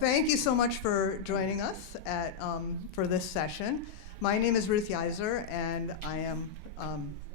Thank you so much for joining us for this session. My name is Ruth Yeiser, and I'm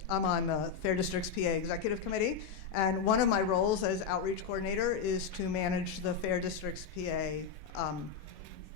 on the Fair Districts PA Executive Committee, and one of my roles as outreach coordinator is to manage the Fair Districts PA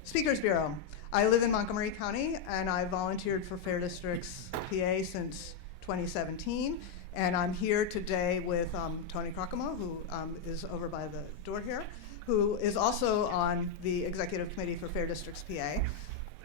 Speakers Bureau. I live in Montgomery County, and I volunteered for Fair Districts PA since 2017, and I'm here today with Tony Crocamo, who is over by the door here, who is also on the Executive Committee for Fair Districts PA.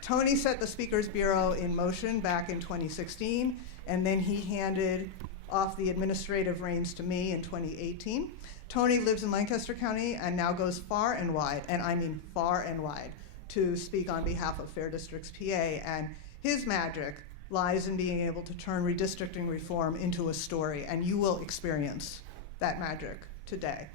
Tony set the Speakers Bureau in motion back in 2016, and then he handed off the administrative reins to me in 2018. Tony lives in Lancaster County and now goes far and wide, and I mean far and wide, to speak on behalf of Fair Districts PA, and his magic lies in being able to turn redistricting reform into a story, and you will experience that magic today.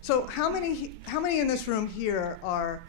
So how many in this room here are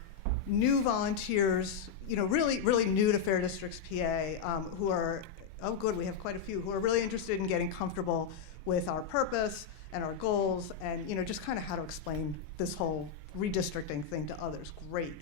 new volunteers, really new to Fair Districts PA, who are, oh good, we have quite a few, who are really interested in getting comfortable with our purpose and our goals and just kind of how to explain this whole redistricting thing to others? Great.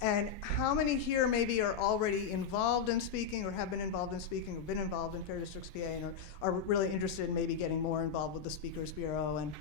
And how many here maybe are already involved in speaking or have been involved in speaking or been involved in Fair Districts PA and are really interested in maybe getting more involved with the Speakers Bureau and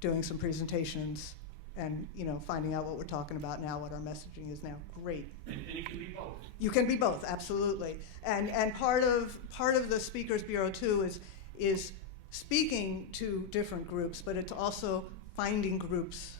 doing some presentations and finding out what we're talking about now, what our messaging is now? Great. And you can be both. You can be both, absolutely. And part of the Speakers Bureau too is speaking to different groups, but it's also finding groups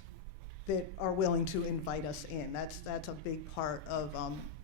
that are willing to invite us in. That's a big part of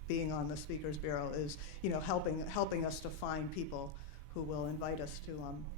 being on the Speakers Bureau, is helping us to find people who will invite us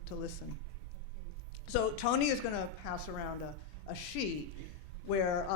to listen. So Tony is going to pass around a sheet where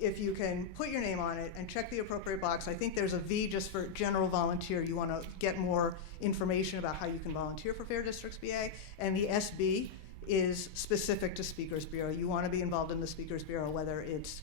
if you can put your name on it and check the appropriate box. I think there's a V just for general volunteer. You want to get more information about how you can volunteer for Fair Districts PA, and the SB is specific to Speakers Bureau. You want to be involved in the Speakers Bureau, whether it's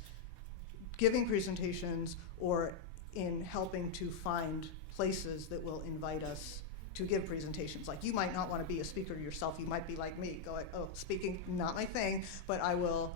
giving presentations or in helping to find places that will invite us to give presentations. Like, you might not want to be a speaker yourself. You might be like me, going, oh, speaking, not my thing, but I will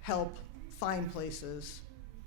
help find places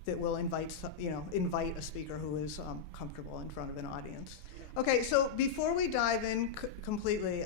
that will invite a speaker who is comfortable in front of an audience. Okay, so before we dive in completely,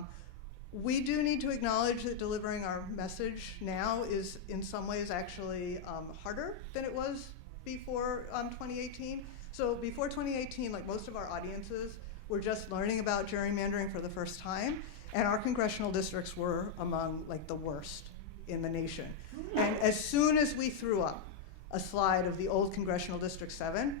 we do need to acknowledge that delivering our message now is in some ways actually harder than it was before 2018. So before 2018, like most of our audiences, we're just learning about gerrymandering for the first time, and our congressional districts were among the worst in the nation. And as soon as we threw up a slide of the old Congressional District 7,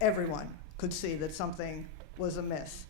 everyone could see that something was amiss.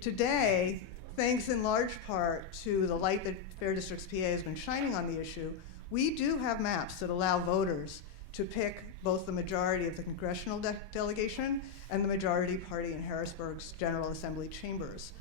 Today, thanks in large part to the light that Fair Districts PA has been shining on the issue, we do have maps that allow voters to pick both the majority of the congressional delegation and the majority party in Harrisburg's General Assembly chambers.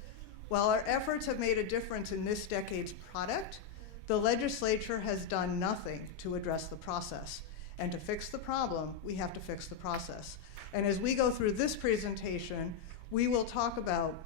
While our efforts have made a difference in this decade's product, the legislature has done nothing to address the process. And to fix the problem, we have to fix the process. And as we go through this presentation, we will talk about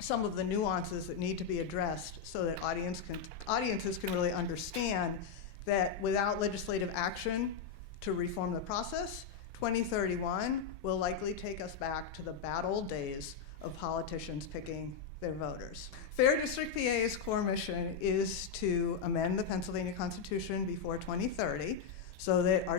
some of the nuances that need to be addressed so that audiences can really understand that without legislative action to reform the process, 2031 will likely take us back to the bad old days of politicians picking their voters. Fair District PA's core mission is to amend the Pennsylvania Constitution before 2030 so that our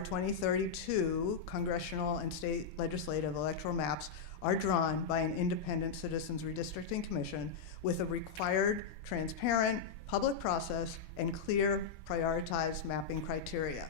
2032 congressional and state legislative electoral maps are drawn by an independent Citizens Redistricting Commission with a required, transparent, public process and clear, prioritized mapping criteria.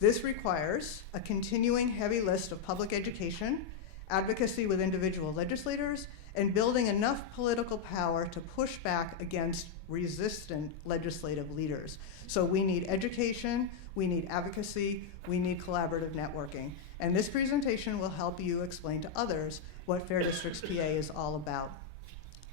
This requires a continuing heavy list of public education, advocacy with individual legislators, and building enough political power to push back against resistant legislative leaders. So we need education, we need advocacy, we need collaborative networking. And this presentation will help you explain to others what Fair Districts PA is all about.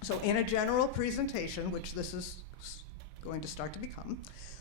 So in a general presentation, which this is going to start to become,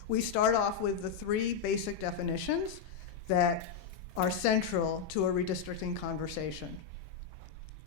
we start off with the three basic definitions that are central to a redistricting conversation.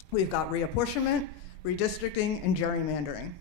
We've got reapportionment, redistricting, and gerrymandering.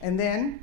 And then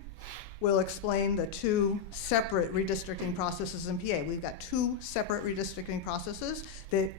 will explain the two separate redistricting processes in PA. We've got two separate redistricting processes that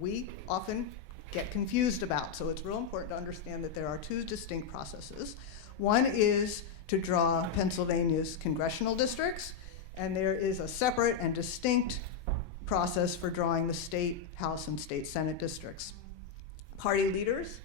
we often get confused about. So it's real important to understand that there are two distinct processes. One is to draw Pennsylvania's congressional districts, and there is a separate and distinct process for drawing the state House and state Senate districts. Party leaders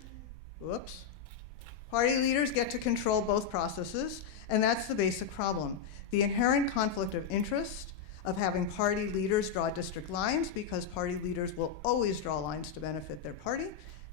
get to control both processes, and that's the basic problem. The inherent conflict of interest of having party leaders draw district lines, because party leaders will always draw lines to benefit their party.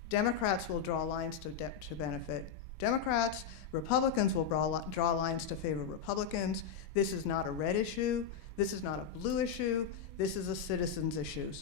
Democrats will draw lines to benefit Democrats. Republicans will draw lines to favor Republicans. This is not a red issue. This is not a blue issue. This is a citizens' issue.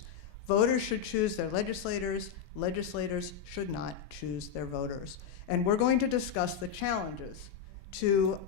Voters should choose their legislators. Legislators should not choose their voters. And we're going to discuss the challenges to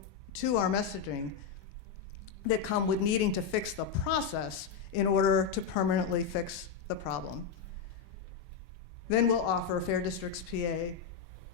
our messaging that come with needing to fix the process in order to permanently fix the problem. Then we'll offer Fair Districts PA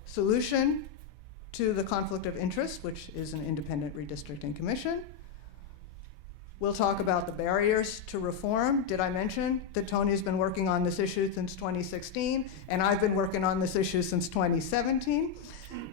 solution to the conflict of interest, which is an independent redistricting commission. We'll talk about the barriers to reform. Did I mention that Tony's been working on this issue since 2016, and I've been working on this issue since 2017?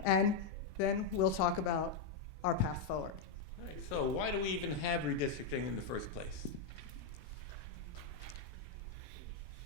And then we'll talk about our path forward. All right, so why do we even have redistricting in the first place?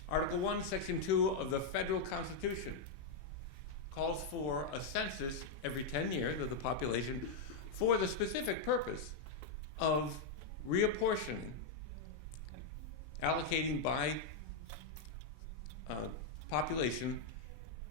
Article 1, Section 2 of the Federal Constitution calls for a census every 10 years of the population for the specific purpose of reapportioning, allocating by population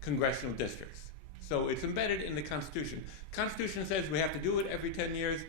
congressional districts. So it's embedded in the Constitution. The Constitution says we have to do it every 10 years.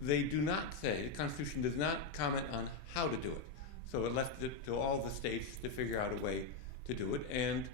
They do not say, the Constitution does not comment on how to do it. So it left it to all the states to figure out a way to do it, and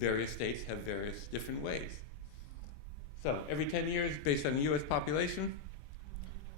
various states have various different ways. So every 10 years, based on the US population,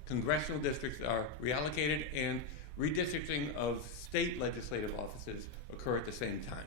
congressional districts are reallocated, and redistricting of state legislative offices occur at the same time.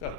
So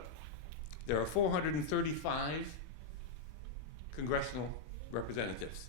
there are 435 congressional representatives,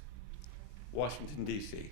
Washington, D.C.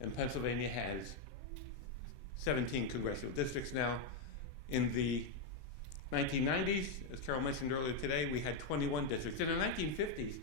And Pennsylvania has 17 congressional districts now. In the 1990s, as Carol mentioned earlier today, we had 21 districts. In the 1950s,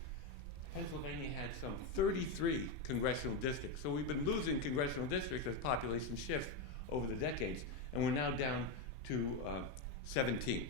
Pennsylvania had some 33 congressional districts. So we've been losing congressional districts as population shifts over the decades, and we're now down to 17.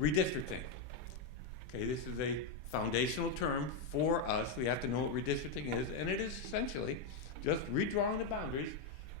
Redistricting. Okay, this is a foundational term for us. We have to know what redistricting is, and it is essentially just redrawing the boundaries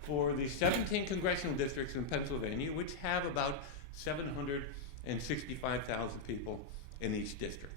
for the 17 congressional districts in Pennsylvania, which have about 765,000 people in each district.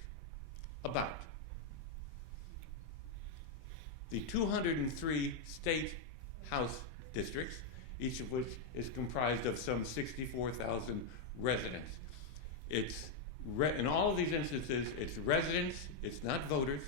About. The 203 state House districts, each of which is comprised of some 64,000 residents. In all of these instances, it's residents, it's not voters,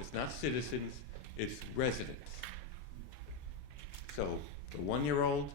it's not citizens, it's residents. So the 1-year-old,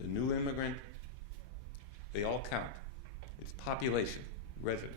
the new immigrant, they all count. It's population, resident.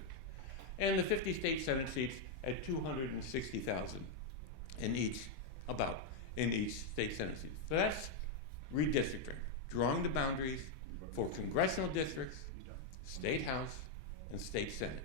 And the 50 state Senate seats at 260,000 in each state Senate seat. So that's redistricting, drawing the boundaries for congressional districts, state House, and state Senate.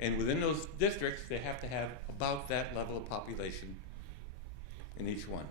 And within those districts, they have to have about that level of population in each one.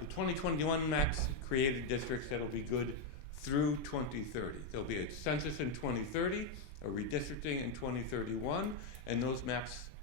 The 2021 maps created districts that will be good through 2030. There'll be a census in 2030, a redistricting in 2031, and those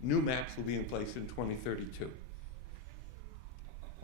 new maps will be in place in 2032.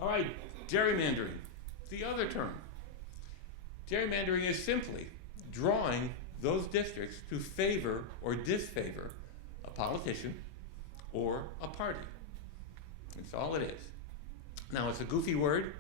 All right, gerrymandering, the other term. Gerrymandering is simply drawing those districts to favor or disfavor a politician or a party. That's all it is. Now, it's a goofy word,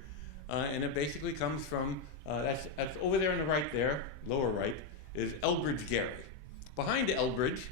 and it basically comes from, that's over there on the right there, lower right, is Elbridge Gerry. Behind Elbridge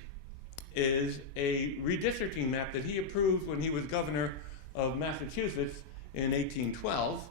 is a redistricting map that he approved when he was governor of Massachusetts in 1812,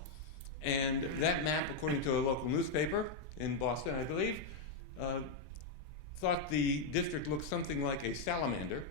And that map, according to a local newspaper in Boston, I believe, thought the district looked something like a salamander,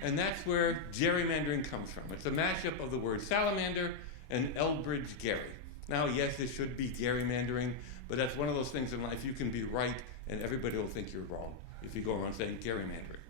and that's where gerrymandering comes from. It's a mashup of the word salamander and Elbridge Gerry. Now, yes, it should be gerrymandering, but that's one of those things in life you can be right and everybody will think you're wrong if you go around saying gerrymandering.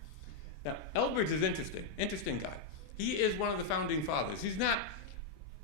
Now, Elbridge is interesting guy. He is one of the founding fathers. He's not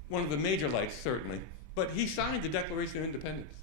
one of the major lights, certainly, but he signed the Declaration of Independence.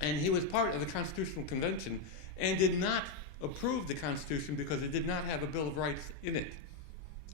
And he was part of the Constitutional Convention and did not approve the Constitution because it did not have a Bill of Rights in it.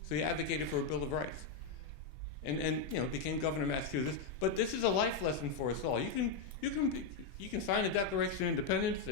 So he advocated for a Bill of Rights. And became governor of Massachusetts. But this is a life lesson for us all. You can sign the Declaration of Independence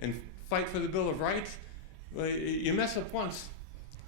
and fight for the Bill of Rights. Well, you mess up once,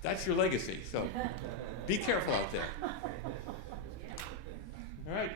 that's your legacy. So be careful out there. All right.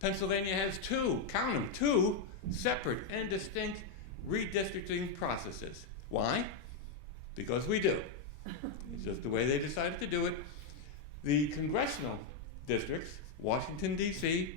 Pennsylvania has two separate and distinct redistricting processes. Why? Because we do. It's just the way they decided to do it. The congressional districts, Washington, D.C.,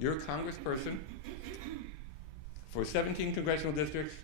you're a congressperson. For 17 congressional districts,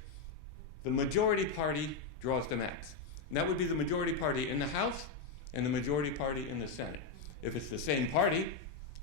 the majority party draws the maps. And that would be the majority party in the House and the majority party in the Senate. If it's the same party,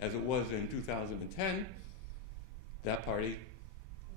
as it was in 2010, that party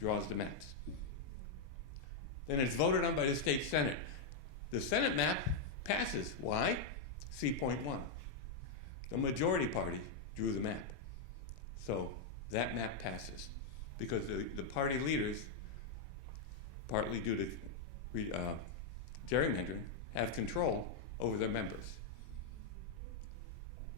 draws the maps. Then it's voted on by the state Senate. The Senate map passes. Why? See point 1. The majority party drew the map. So that map passes because the party leaders, partly due to gerrymandering, have control over their members.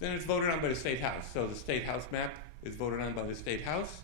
Then it's voted on by the State House. So the State House map is voted on by the State House,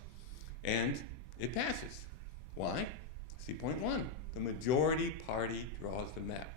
and it passes. Why? See point 1. The majority party draws the map.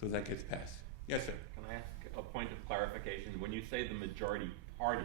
So that gets passed. Yes, sir? Can I ask a point of clarification? When you say the majority party,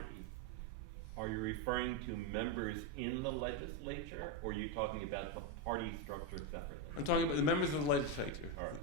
are you referring to members in the legislature, or are you talking about the party structure separately? I'm talking about the members of the legislature. All right.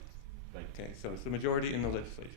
Thank you. Okay, so it's the majority in the legislature.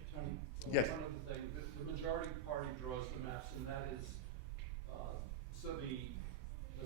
Yes. One other thing, the majority party draws the maps, and that is, so the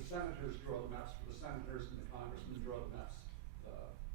senators draw the maps for the senators and the congressmen draw the maps.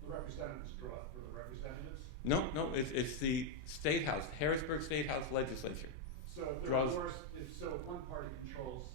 The representatives draw it for the representatives. No, it's the State House, Harrisburg State House legislature. So if Draws. if one party controls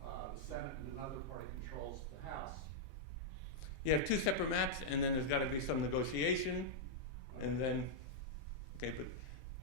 the Senate and another party controls the House. You have 2 separate maps, and then there's got to be some negotiation, and then, okay, but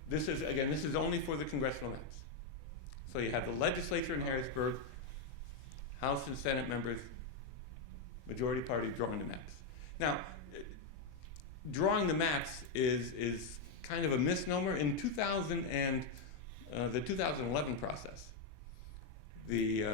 this is only for the congressional maps. So you have the legislature in Harrisburg, House and Senate members, majority party drawing the maps. Now, drawing the maps is kind of a misnomer. In the 2011 process, the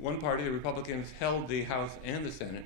one party, the Republicans, held the House and the Senate,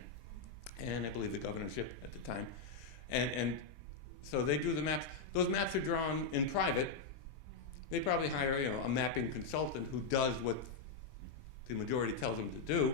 and I believe the governorship at the time, and so they drew the maps. Those maps are drawn in private. They probably hire a mapping consultant who does what the majority tells them to do.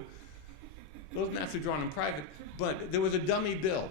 Those maps are drawn in private, but there was a dummy bill,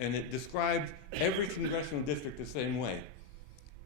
and it described every congressional district the same way,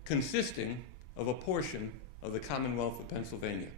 consisting of a portion of the Commonwealth of Pennsylvania.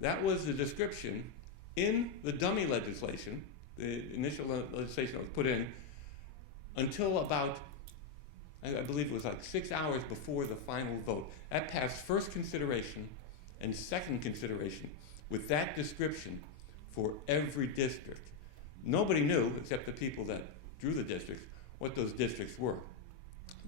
That was the description in the dummy legislation, the initial legislation that was put in, until about, I believe it was like 6 hours before the final vote. That passed first consideration and second consideration with that description for every district. Nobody knew, except the people that drew the districts, what those districts were.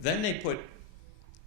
Then they put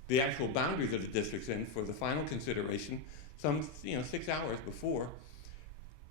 the actual boundaries of the districts in for the final consideration, some 6 hours before.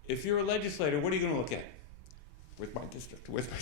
If you're a legislator, what are you going to look at? Where's my district? Where's my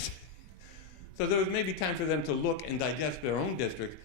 So there was maybe time for them to look and digest their own district,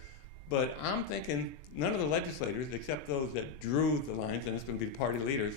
but I'm thinking none of the legislators, except those that drew the lines, and it's going to be the party leaders,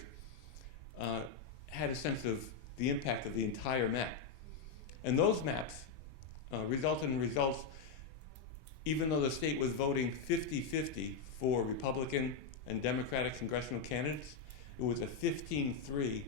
had a sense of the impact of the entire map. And those maps resulted in results, even though the state was voting 50-50 for Republican and Democratic congressional candidates, it was a 15-3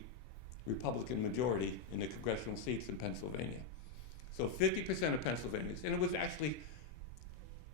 Republican majority in the congressional seats in Pennsylvania. So 50% of Pennsylvanians, and it was actually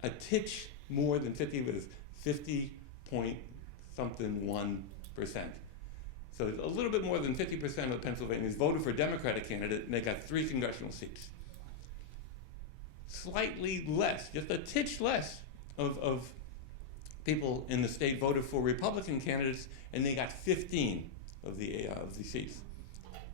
a titch more than 50, it was 50 point something 1%. So a little bit more than 50% of the Pennsylvanians voted for a Democratic candidate, and they got 3 congressional seats. Slightly less, just a titch less of people in the state voted for Republican candidates, and they got 15 of the seats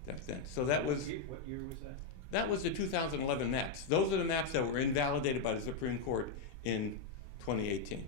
back then. So that was... What year was that? That was the 2011 maps. Those are the maps that were invalidated by the Supreme Court in 2018.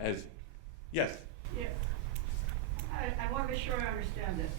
As, yes? Yeah. I want to be sure I understand this.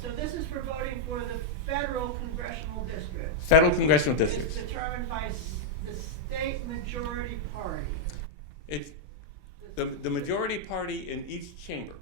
So this is for voting for the federal congressional district. Federal congressional districts. It's determined by the state majority party. It's the majority party in each chamber.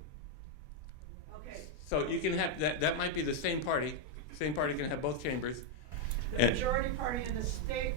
Okay. So you can have, that might be the same party. Same party can have both chambers. The majority party in the state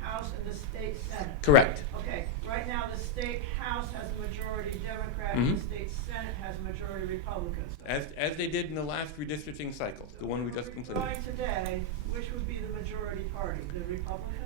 House and the state Senate. Correct. Okay, right now the state House has a majority Democrat and the state Senate has a majority Republican. As they did in the last redistricting cycle, the one we just completed. Going today, which would be the majority party? The Republican?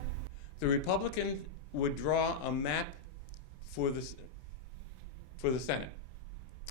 The Republican would draw a map for the Senate,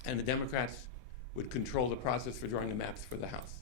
and the Democrats would control the process for drawing the maps for the House.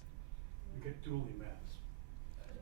You get dueling maps.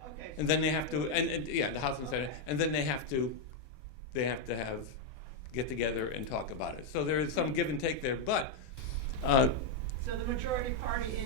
Okay. And then they have to, and yeah, the House and Senate, and then they have to get together and talk about it. So there is some give and take there, but So the majority party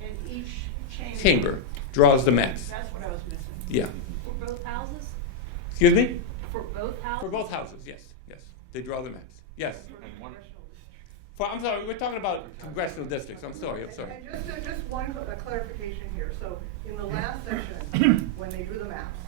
in each chamber draws the maps. That's what I was missing. Yeah. For both houses? Excuse me? For both houses? For both houses, yes, yes. They draw the maps. Yes. And one, I'm sorry, we're talking about congressional districts. I'm sorry. And just one clarification here. So in the last session, when they drew the maps,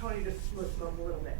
Tony just spoke a little bit.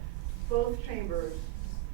Both chambers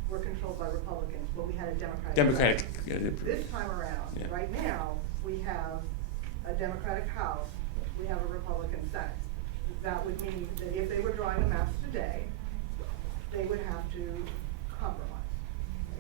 were controlled by Republicans, but we had a Democratic. Democratic. This time around, Yeah. right now, we have a Democratic House, we have a Republican Senate. That would mean that if they were drawing the maps today, they would have to compromise,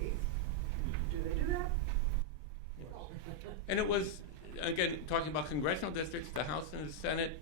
right? Do they do that? And it was, again, talking about congressional districts, the House and the Senate,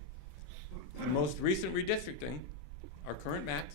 the most recent redistricting, our current maps,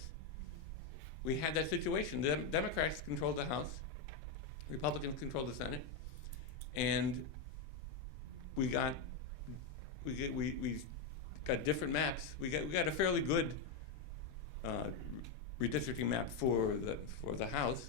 we had that situation. The Democrats controlled the House, Republicans controlled the Senate, and we got different maps. We got a fairly good redistricting map for the House,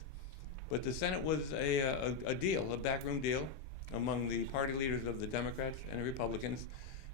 but the Senate was a deal, a backroom deal among the party leaders of the Democrats and the Republicans,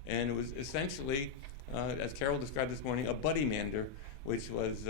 and it was essentially, as Carol described this morning, a buddy-mander, which was,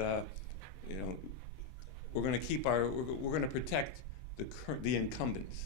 we're going to protect the incumbents.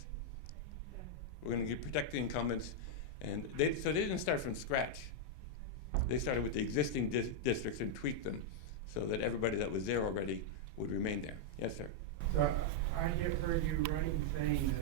We're going to protect the incumbents, and so they didn't start from scratch. They started with the existing districts and tweaked them so that everybody that was there already would remain there. Yes, sir. So I just heard you right in saying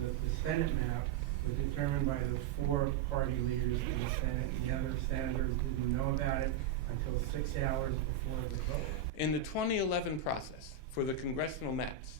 that the Senate map was determined by the 4 party leaders in the Senate, and the other senators didn't know about it until 6 hours before the vote. In the 2011 process for the congressional maps,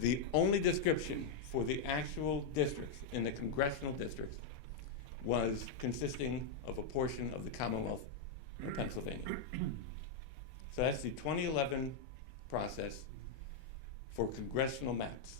the only description for the actual districts in the congressional districts was consisting of a portion of the Commonwealth of Pennsylvania. So that's the 2011 process for congressional maps.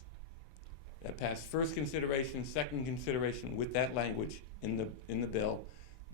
That passed first consideration, second consideration with that language in the bill.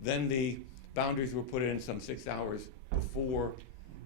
Then the boundaries were put in some 6 hours before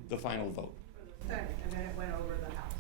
the final vote. For the Senate, and then it went over the House.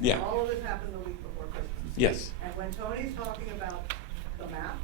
Yeah. All of this happened the week before Christmas. Yes. And when Tony's talking about the map,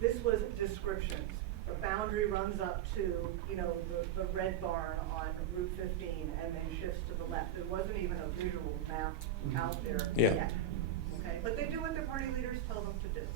this was descriptions. The boundary runs up to, the red barn on Route 15 and then shifts to the left. There wasn't even a visual map out there yet. Okay, but they do what their party leaders tell them to do.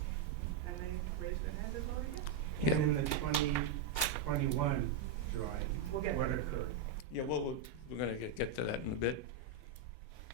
And they raise their hand and vote again. Yeah. And in the 2021 drawing, We'll get what there. occurred? Yeah, we're going to get to that in a bit.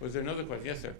Was there another question? Yes, sir.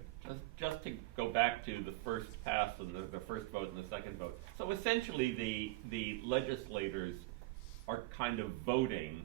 just to go back to the first pass and the first vote and the second vote. So essentially the legislators are kind of voting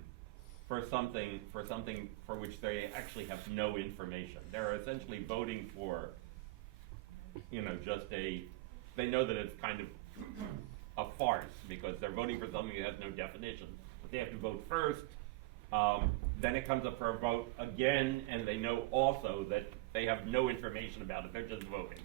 for something for which they actually have no information. They're essentially voting for, they know that it's kind of a farce because they're voting for something that has no definition. But they have to vote first, then it comes up for a vote again, and they know also that they have no information about it, they're just voting.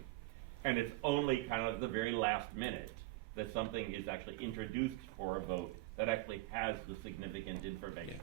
And it's only kind of at the very last minute that something is actually introduced for a vote that actually has the significant information.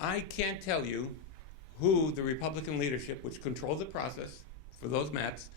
I can't tell you who the Republican leadership, which controls the process for those maps,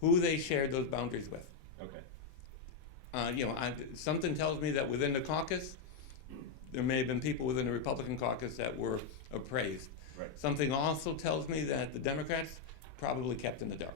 who they shared those boundaries with. Okay. Something tells me that within the caucus, there may have been people within the Republican caucus that were appraised. Right. Something also tells me that the Democrats probably kept in the dark.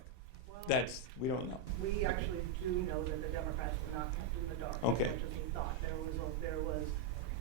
We don't know. We actually do know that the Democrats were not kept in the dark Okay. as much as we thought. There was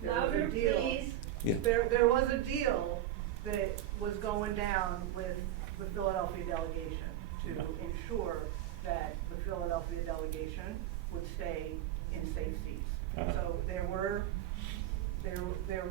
Louder, a deal. please. Yeah. There was a deal that was going down with the Philadelphia delegation to ensure that the Philadelphia delegation would stay in safe seats. Uh-huh. So there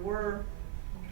were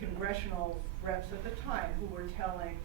congressional reps at the time who were telling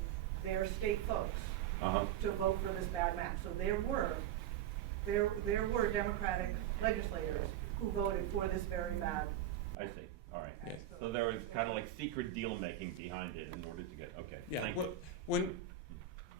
their state folks Uh-huh. to vote for this bad map. So there were Democratic legislators who voted for this very bad. I see. All right. Yes. So there was kind of like secret deal making behind it in order to get, okay. Yeah, Thank well, you.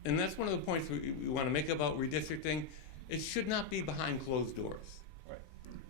and that's one of the points we want to make about redistricting. It should not be behind closed doors. Right.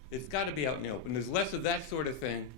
It's got to be out in the open. There's less of that sort of thing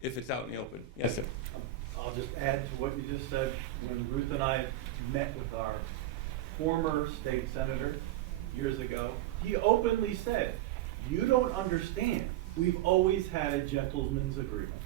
if it's out in the open. Yes, sir. I'll just add to what you just said. When Ruth and I met with our former state senator years ago, he openly said, "You don't understand. We've always had a gentleman's agreement."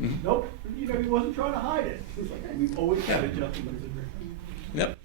Mhm. Nope, he wasn't trying to hide it. He was like, "We've always had a gentleman's agreement." Yep.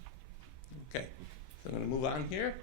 Okay, so I'm going to move on here.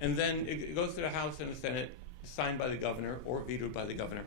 And then it goes to the House and the Senate, signed by the governor or vetoed by the governor.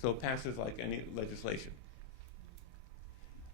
So it passes like any legislation.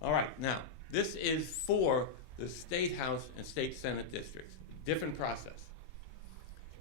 All right, now, this is for the state House and state Senate districts. Different process.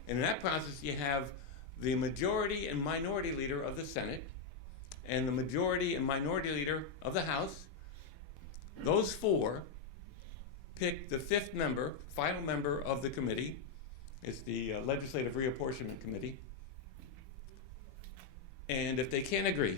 And in that process, you have the majority and minority leader of the Senate and the majority and minority leader of the House. Those four pick the fifth member, final member of the committee. It's the Legislative Reapportionment Committee. And if they can't agree,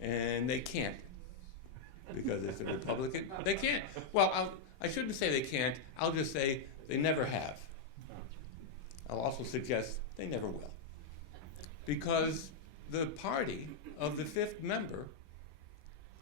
and they can't, because it's a Republican, they can't. Well, I shouldn't say they can't. I'll just say they never have. I'll also suggest they never will. Because the party of the fifth member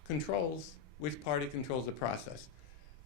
controls which party controls the process.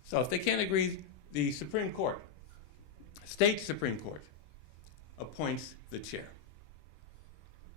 So if they can't agree, the Supreme Court, state Supreme Court, appoints the chair.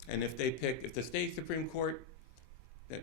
And if the state Supreme Court, as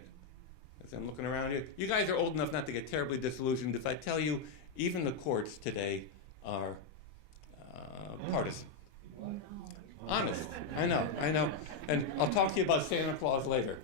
I'm looking around here, you guys are old enough not to get terribly disillusioned if I tell you even the courts today are partisan. Honest, I know. And I'll talk to you about Santa Claus later.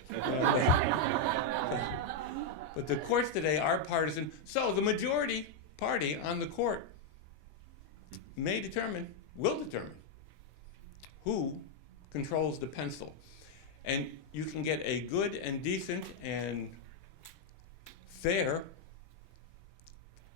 But the courts today are partisan, so the majority party on the court will determine who controls the pencil. And you can get a good and decent and fair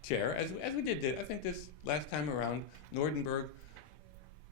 chair, as we did, I think this last time around. Nordenberg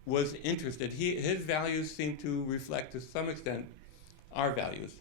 was interested. His values seem to reflect to some extent our values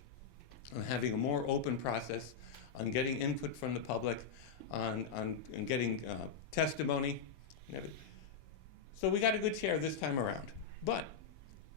on having a more open process, on getting input from the public, on getting testimony and everything. So we got a good chair this time around. But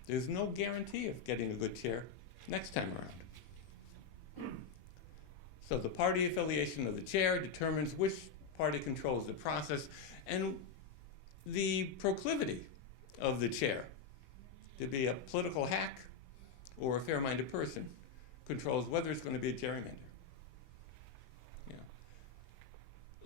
there's no guarantee of getting a good chair next time around. So the party affiliation of the chair determines which party controls the process, and the proclivity of the chair to be a political hack or a fair-minded person controls whether it's going to be a gerrymander.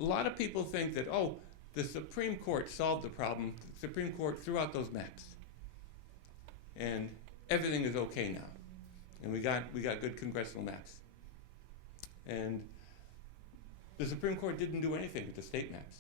A lot of people think that, the Supreme Court solved the problem. The Supreme Court threw out those maps, and everything is okay now, and we got good congressional maps. And the Supreme Court didn't do anything with the state maps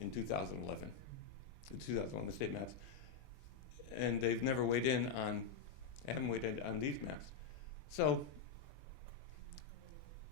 in 2011. The 2011 state maps, and they've never haven't weighed in on these maps. So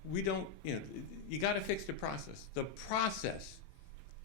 we don't, you got to fix the process. The process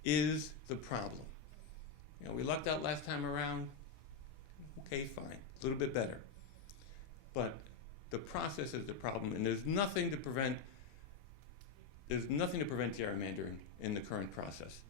is the problem. We lucked out last time around. Okay, fine, a little bit better. But the process is the problem, and there's nothing to prevent gerrymandering in the current process.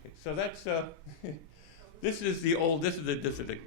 Okay, so that's, this is the district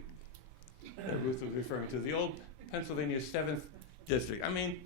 that Ruth was referring to, the old Pennsylvania 7th district. I mean,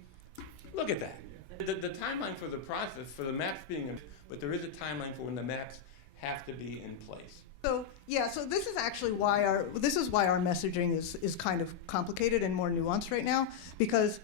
look at that. The timeline for the process, for the maps being in, but there is a timeline for when the maps have to be in place. So yeah, so this is actually why our messaging is kind of complicated and more nuanced right now, because,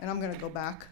and I'm going to go back.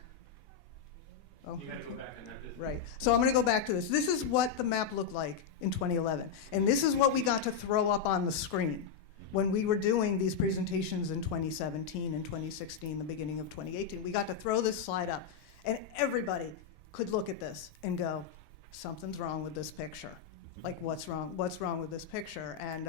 Oh. You got to go back on that district. Right. So I'm going to go back to this. This is what the map looked like in 2011, and this is what we got to throw up on the screen when we were doing these presentations in 2017 and 2016, the beginning of 2018. We got to throw this slide up, and everybody could look at this and go, something's wrong with this picture. Like, what's wrong? What's wrong with this picture? And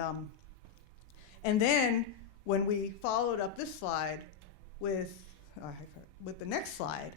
then when we followed up this slide with the next slide,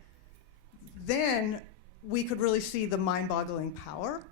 then we could really see the mind-boggling power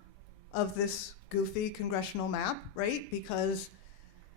of this goofy congressional map, right? Because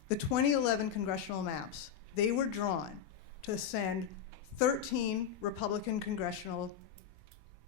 the 2011 congressional maps, they were drawn to send 13 Republican congressional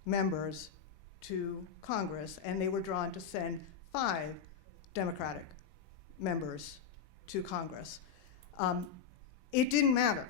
members to Congress, and they were drawn to send 5 Democratic members to Congress. It didn't matter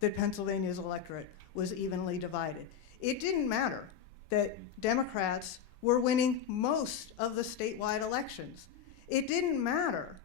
that Pennsylvania's electorate was evenly divided. It didn't matter that Democrats were winning most of the statewide elections. It didn't matter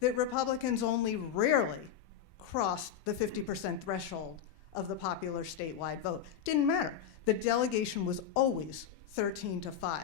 that Republicans only rarely crossed the 50% threshold of the popular statewide vote. Didn't matter. The delegation was always 13-5.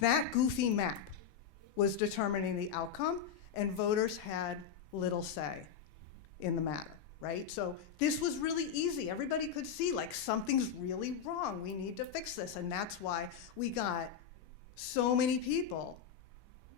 That goofy map was determining the outcome, and voters had little say in the matter, right? So this was really easy. Everybody could see, like, something's really wrong. We need to fix this, and that's why we got so many people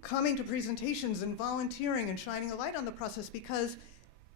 coming to presentations and volunteering and shining a light on the process, because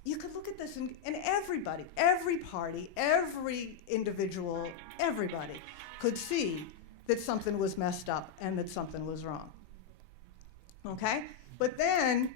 you could look at this and everybody, every party, every individual, everybody could see that something was messed up and that something was wrong. Okay? But then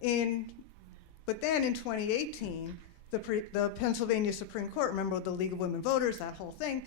in 2018, the Pennsylvania Supreme Court, remember the League of Women Voters, that whole thing,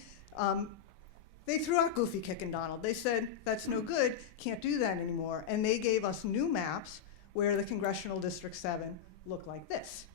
they threw out Goofy Kickin' Donald. They said, that's no good, can't do that anymore. And they gave us new maps where the Congressional District 7 looked like this.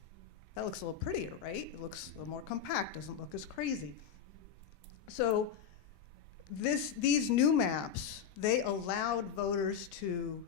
That looks a little prettier, right? It looks a little more compact, doesn't look as crazy. So these new maps, they allowed voters to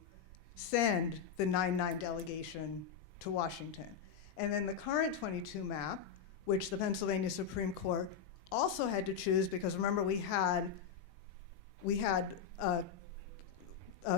send the 9-9 delegation to Washington. And then the current 22 map, which the Pennsylvania Supreme Court also had to choose, because remember we had a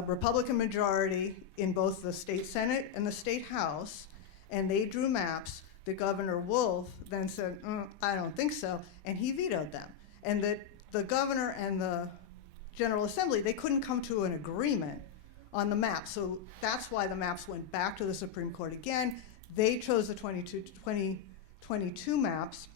Republican majority in both the state Senate and the state House, and they drew maps that Governor Wolf then said, I don't think so, and he vetoed them. And that the governor and the General Assembly, they couldn't come to an agreement on the map. So that's why the maps went back to the Supreme Court again. They chose the 2022 maps,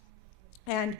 and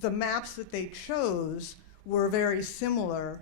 the maps that they chose were very similar,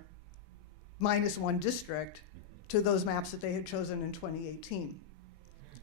minus one district, to those maps that they had chosen in 2018.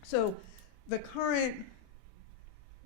So the current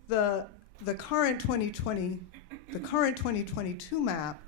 2022 map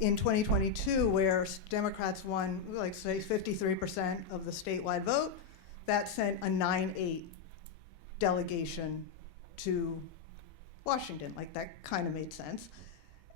in 2022, where Democrats won, like, say, 53% of the statewide vote, that sent a 9-8 delegation to Washington. Like, that kind of made sense.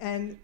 And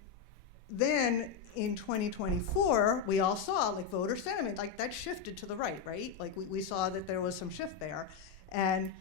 then in 2024, we all saw, like, voter sentiment, like, that shifted to the right? Like, we saw that there was some shift there. And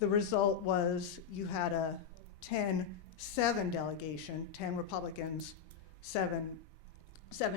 the result was you had a 10-7 delegation, 10 Republicans, 7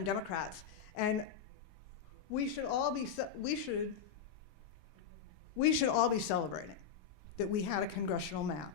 Democrats. And we should all be celebrating that we had a congressional map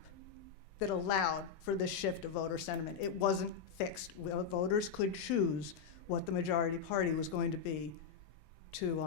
that allowed for this shift of voter sentiment. It wasn't fixed. Voters could choose what the majority party was going to be to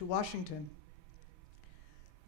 Washington.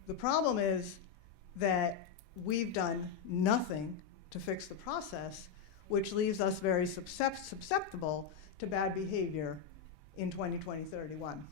The problem is that we've done nothing to fix the process, which leaves us very susceptible to bad behavior in 2020-31.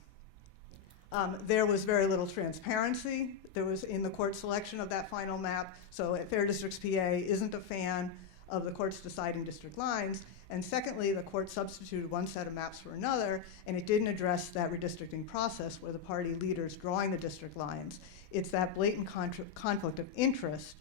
There was very little transparency. There was in the court selection of that final map. So Fair Districts PA isn't a fan of the courts deciding district lines. And secondly, the court substituted one set of maps for another, and it didn't address that redistricting process where the party leaders drawing the district lines. It's that blatant conflict of interest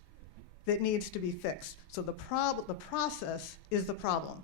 that needs to be fixed. So the process is the problem.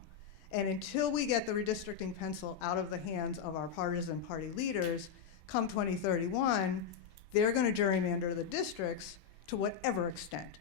And until we get the redistricting pencil out of the hands of our partisan party leaders, come 2031, they're going to gerrymander the districts to whatever extent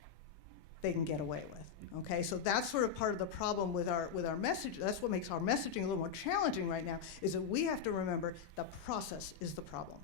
they can get away with. Okay, so that's sort of part of the problem with our message. That's what makes our messaging a little more challenging right now, is that we have to remember the process is the problem.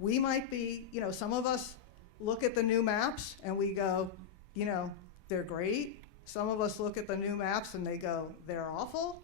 We might be, some of us look at the new maps and we go, they're great. Some of us look at the new maps and they go, they're awful.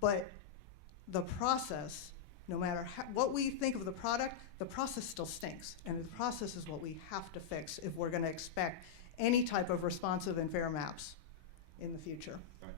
But the process, no matter what we think of the product, the process still stinks. And the process is what we have to fix if we're going to expect any type of responsive and fair maps in the future. All right.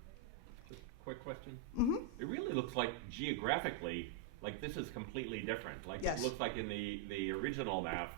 Just a quick question. Mm-hmm. It really looks like geographically, like this is completely different. Like Yes. it looks like in the original map,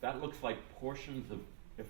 that looks like portions of, it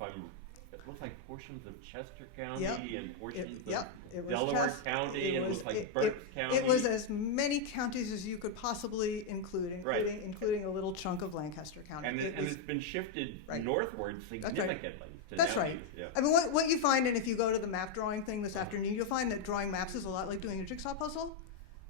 looks like portions of Chester County Yep. and portions It of was Delaware County, and it looks like Berks County. It was as many counties as you could possibly include, Right. including a little chunk of Lancaster County. And It was- it's been shifted Right. northward right. significantly. to That's now right. use- Yeah. I mean, what you find, and if you go to the map drawing thing this afternoon, you'll find that drawing maps is a lot like doing a jigsaw puzzle.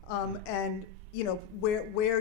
And where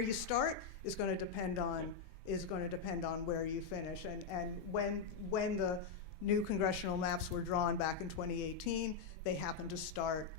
you start is going to depend on where you finish. And when the new congressional maps were drawn back in 2018, they happened to start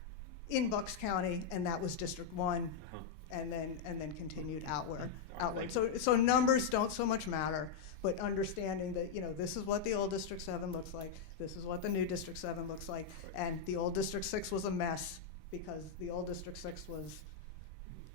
in Bucks County, and that was District 1, Uh-huh. and then continued outward. All right, thank So numbers don't so much matter, but understanding that this is what the old District 7 looks like, this is what the new District 7 looks like, and the old District 6 was a mess because the old District 6 was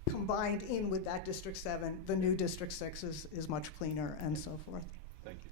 combined in with that District 7. The new District 6 is much cleaner and so forth. Thank you.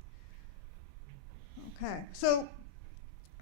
Okay, so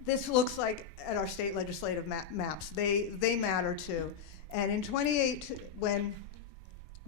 this looks like at our state legislative maps. They matter too. And in 2008, when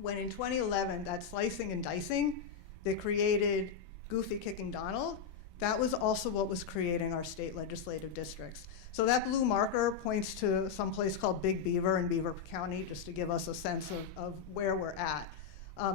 in 2011 that slicing and dicing that created Goofy Kicking Donald, that was also what was creating our state legislative districts. So that blue marker points to some place called Big Beaver in Beaver County, just to give us a sense of where we're at.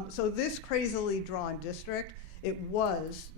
So this crazily drawn district, it was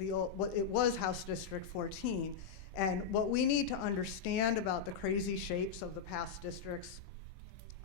House District 14. And what we need to understand about the crazy shapes of the past districts,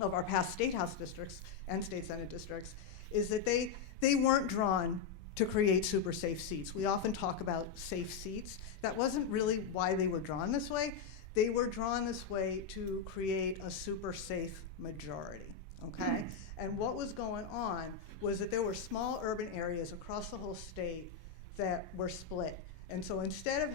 of our past state house districts and state senate districts, is that they weren't drawn to create super safe seats. We often talk about safe seats. That wasn't really why they were drawn this way. They were drawn this way to create a super safe majority, okay? And what was going on was that there were small urban areas across the whole state that were split. And so instead of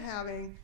having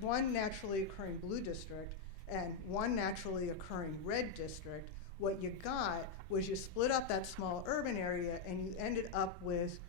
one naturally occurring blue district and one naturally occurring red district, what you got was you split up that small urban area and you ended up with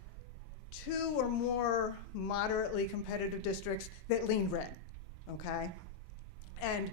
2 or more moderately competitive districts that leaned red, okay? And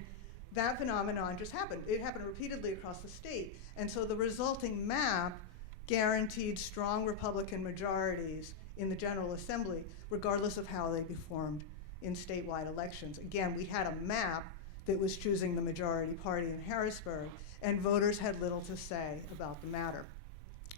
that phenomenon just happened. It happened repeatedly across the state. And so the resulting map guaranteed strong Republican majorities in the General Assembly, regardless of how they performed in statewide elections. Again, we had a map that was choosing the majority party in Harrisburg, and voters had little to say about the matter.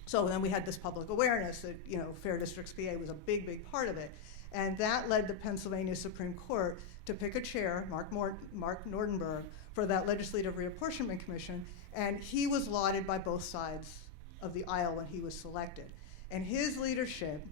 So then we had this public awareness that, Fair Districts PA was a big, big part of it. And that led the Pennsylvania Supreme Court to pick a chair, Mark Nordenberg, for that Legislative Reapportionment Commission, and he was lauded by both sides of the aisle when he was selected. And his leadership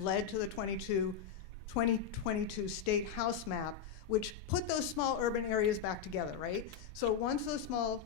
led to the 2022 State House map, which put those small urban areas back together, right? So once those small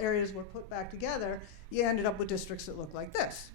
areas were put back together, you ended up with districts that looked like this,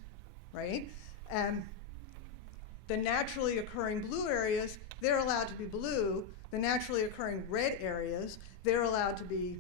right? And the naturally occurring blue areas, they're allowed to be blue. The naturally occurring red areas, they're allowed to be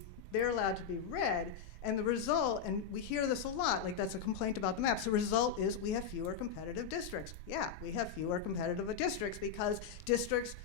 red. And the result, and we hear this a lot, like that's a complaint about the maps, the result is we have fewer competitive districts. Yeah, we have fewer competitive districts because districts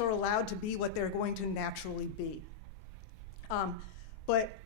are allowed to be what they're going to naturally be. But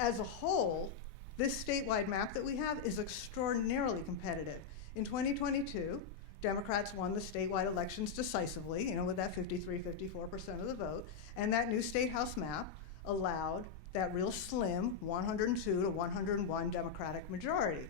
as a whole, this statewide map that we have is extraordinarily competitive. In 2022, Democrats won the statewide elections decisively, with that 53-54% of the vote, and that new state house map allowed that real slim 102 to 101 Democratic majority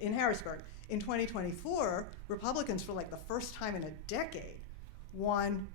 in Harrisburg. In 2024, Republicans, for like the first time in a decade, won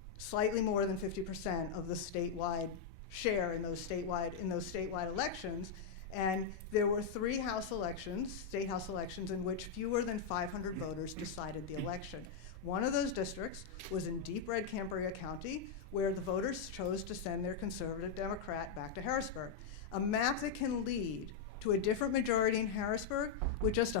slightly more than 50% of the statewide share in those statewide elections. And there were 3 state house elections, in which fewer than 500 voters decided the election. One of those districts was in deep red Cambria County, where the voters chose to send their conservative Democrat back to Harrisburg. A map that can lead to a different majority in Harrisburg with just a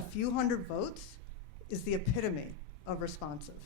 few hundred votes is the epitome of responsive.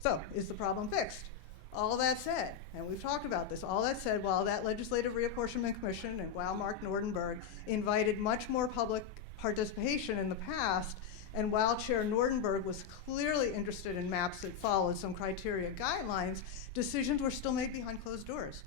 So, is the problem fixed? All that said, and we've talked about this, all that said, while that Legislative Reapportionment Commission and while Mark Nordenberg invited much more public participation in the past, and while Chair Nordenberg was clearly interested in maps that followed some criteria guidelines, decisions were still made behind closed doors.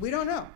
We don't know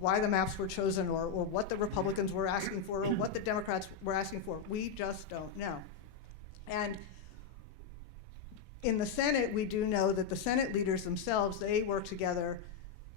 why the maps were chosen or what the Republicans were asking for or what the Democrats were asking for. We just don't know. And in the Senate, we do know that the Senate leaders themselves, they work together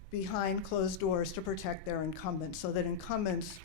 behind closed doors to protect their incumbents, so that incumbents,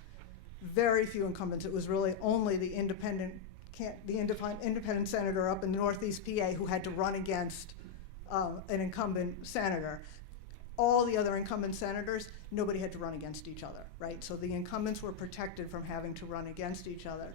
very few incumbents, it was really only the independent senator up in Northeast PA who had to run against an incumbent senator. All the other incumbent senators, nobody had to run against each other, right? So the incumbents were protected from having to run against each other.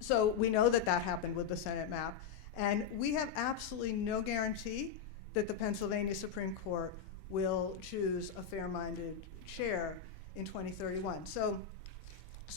So we know that happened with the Senate map. And we have absolutely no guarantee that the Pennsylvania Supreme Court will choose a fair-minded chair in 2031. So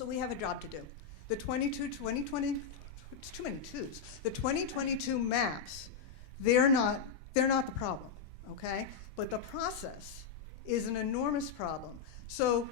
we have a job to do. The 2022 maps, they're not the problem, okay? But the process is an enormous problem. So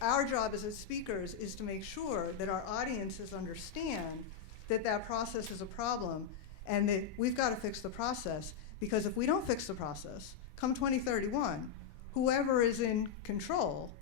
our job as speakers is to make sure that our audiences understand that process is a problem and that we've got to fix the process, because if we don't fix the process, come 2031, whoever is in control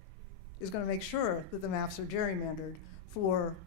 is going to make sure that the maps are gerrymandered for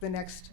the next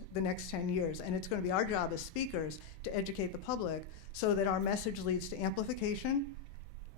10 years. And it's going to be our job as speakers to educate the public so that our message leads to amplification,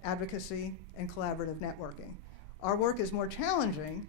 advocacy, and collaborative networking. Our work is more challenging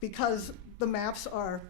because the maps are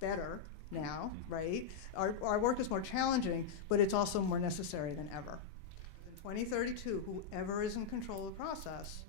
better now, right? Our work is more challenging, but it's also more necessary than ever. In 2032, whoever is in control of the process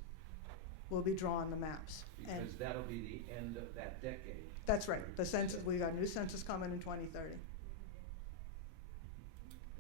will be drawing the maps. Because that'll be the end of that decade. That's right. The census, we got a new census coming in 2030.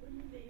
Wouldn't it be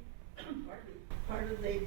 part of the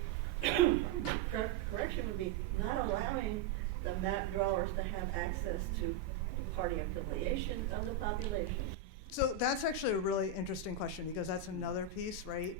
correction would be not allowing the map drawers to have access to party affiliations of the population? So that's actually a really interesting question, because that's another piece, right?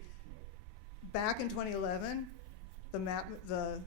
Back in 2011, the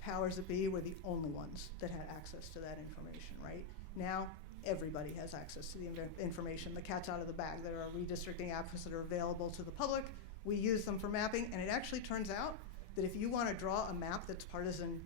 powers that be were the only ones that had access to that information, right? Now, everybody has access to the information. The cat's out of the bag. There are redistricting apps that are available to the public. We use them for mapping, and it actually turns out that if you want to draw a map that's partisan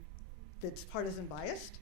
biased,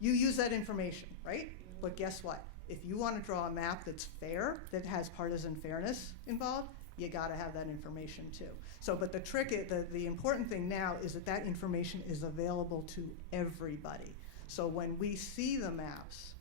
you use that information, right? But guess what? If you want to draw a map that's fair, that has partisan fairness involved, you got to have that information too. So, but the important thing now is that information is available to everybody. So when we see the maps,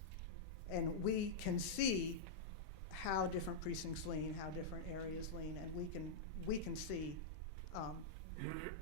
and we can see how different precincts lean, how different areas lean, and we can see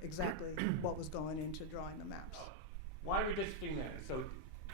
exactly what was going into drawing the maps. Why redistricting matters? So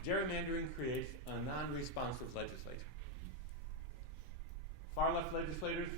gerrymandering creates a non-responsive legislature. Far-left legislators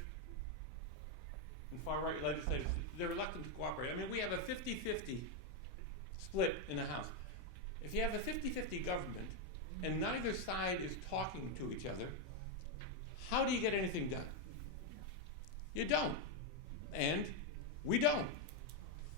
and far-right legislators, they're reluctant to cooperate. I mean, we have a 50-50 split in the House. If you have a 50-50 government and neither side is talking to each other, how do you get anything done? You don't. And we don't.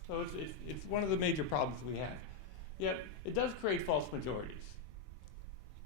So it's one of the major problems we have. Yet, it does create false majorities.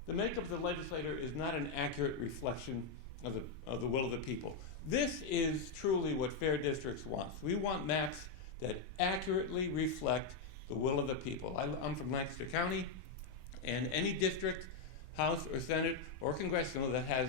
The makeup of the legislature is not an accurate reflection of the will of the people. This is truly what Fair Districts wants. We want maps that accurately reflect the will of the people. I'm from Lancaster County, and any district House or Senate or congressional that has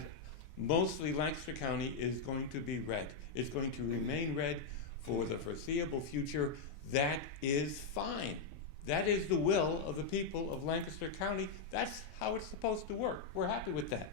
mostly Lancaster County is going to be red. It's going to remain red for the foreseeable future. That is fine. That is the will of the people of Lancaster County. That's how it's supposed to work. We're happy with that.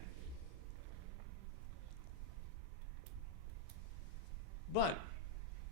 But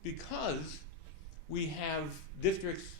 because we have districts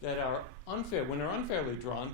that are unfair, when they're unfairly drawn,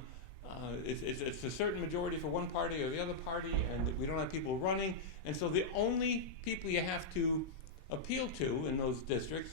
it's a certain majority for one party or the other party, and we don't have people running. And so the only people you have to appeal to in those districts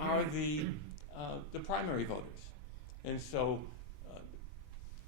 are the primary voters. And so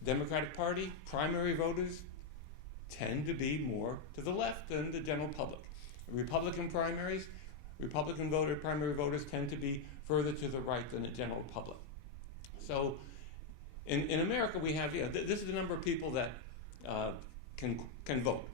Democratic Party primary voters tend to be more to the left than the general public. Republican primaries, Republican primary voters tend to be further to the right than the general public. So in America we have, this is the number of people that can vote,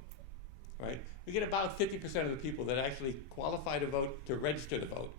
right? We get about 50% of the people that actually qualify to vote, to register to vote.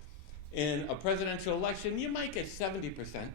In a presidential election, you might get 70%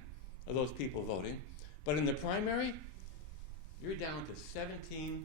of those people voting, but in the primary, you're down to 17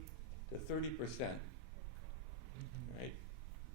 to 30%, right?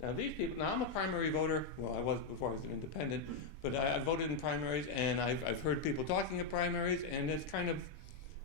Now these people, I'm a primary voter, well I was before I was an independent, but I voted in primaries, and I've heard people talking at primaries, and it's kind of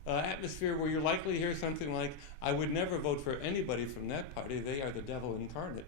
atmosphere where you're likely to hear something like, I would never vote for anybody from that party, they are the devil incarnate.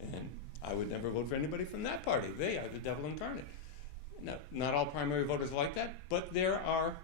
And I would never vote for anybody from that party, they are the devil incarnate. Now, not all primary voters are like that, but there are,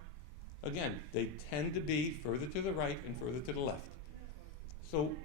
again, they tend to be further to the right and further to the left. So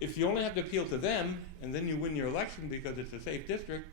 if you only have to appeal to them, and then you win your election because it's a safe district,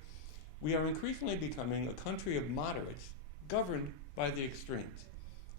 we are increasingly becoming a country of moderates governed by the extremes.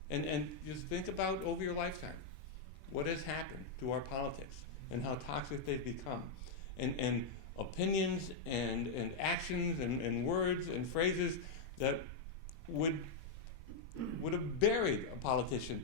And just think about over your lifetime, what has happened to our politics and how toxic they've become. And opinions and actions and words and phrases that would have buried a politician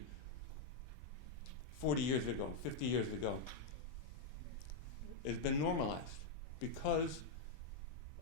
40 years ago, 50 years ago, has been normalized because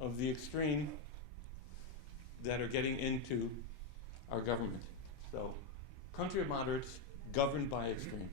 of the extreme that are getting into our government. So, country of moderates governed by extremes.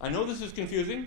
I know this is confusing.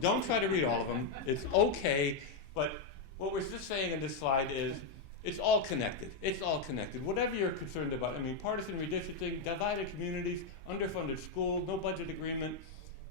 Don't try to read all of them. It's okay, but what we're just saying in this slide is it's all connected. It's all connected. Whatever you're concerned about, partisan redistricting, divided communities, underfunded schools, no budget agreement,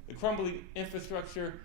the crumbling infrastructure,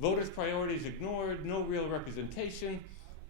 voters' priorities ignored, no real representation,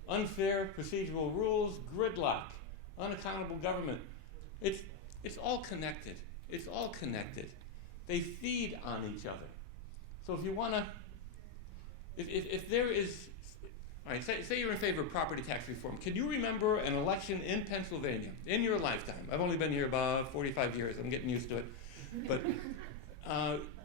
unfair procedural rules, gridlock, unaccountable government. It's all connected. It's all connected. They feed on each other. So if you want to, if there is, all right, say you're in favor of property tax reform. Can you remember an election in Pennsylvania in your lifetime? I've only been here about 45 years. I'm getting used to it. But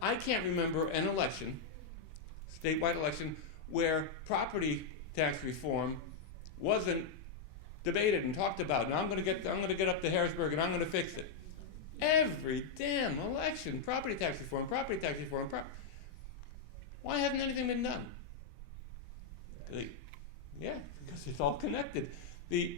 I can't remember an election, statewide election, where property tax reform wasn't debated and talked about. Now I'm going to get up to Harrisburg and I'm going to fix it. Every damn election, property tax reform. Why hasn't anything been done? Because it's all connected. The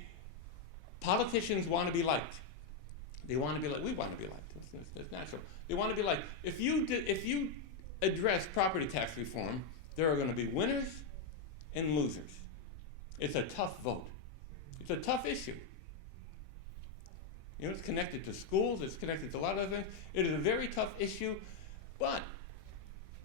politicians want to be liked. They want to be like, we want to be liked. That's natural. They want to be liked. If you address property tax reform, there are going to be winners and losers. It's a tough vote. It's a tough issue. It's connected to schools. It's connected to a lot of other things. It is a very tough issue, but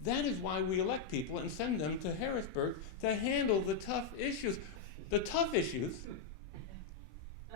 that is why we elect people and send them to Harrisburg to handle the tough issues. The tough issues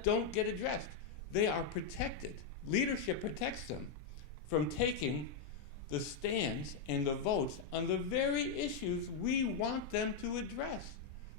don't get addressed. They are protected. Leadership protects them from taking the stands and the votes on the very issues we want them to address.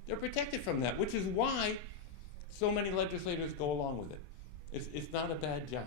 They're protected from that, which is why so many legislators go along with it. It's not a bad job.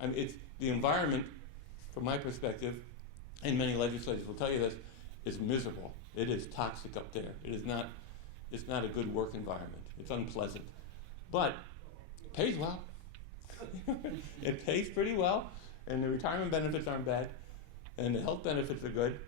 It's the environment, from my perspective, and many legislators will tell you this, is miserable. It is toxic up there. It's not a good work environment. It's unpleasant. But it pays well. It pays pretty well, and the retirement benefits aren't bad, and the health benefits are good.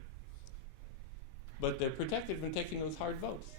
But they're protected from taking those hard votes.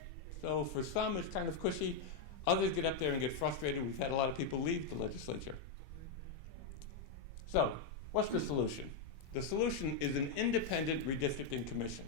So for some, it's kind of cushy. Others get up there and get frustrated. We've had a lot of people leave the legislature. So, what's the solution? The solution is an independent redistricting commission,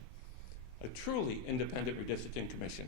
a truly independent redistricting commission.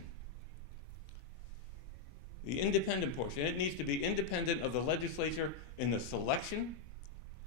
The independent portion, it needs to be independent of the legislature in the selection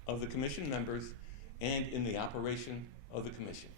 of the commission members and in the operation of the commission.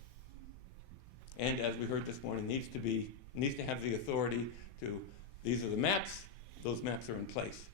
And as we heard this morning, needs to have the authority to, these are the maps, those maps are in place.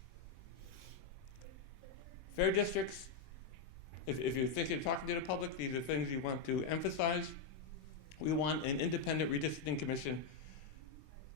Fair districts, if you're thinking of talking to the public, these are things you want to emphasize. We want an independent redistricting commission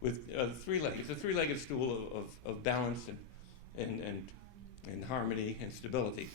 with it's a three-legged stool of balance and harmony and stability.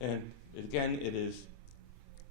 And again, it is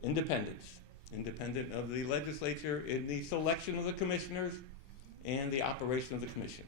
independence, independent of the legislature in the selection of the commissioners and the operation of the commission.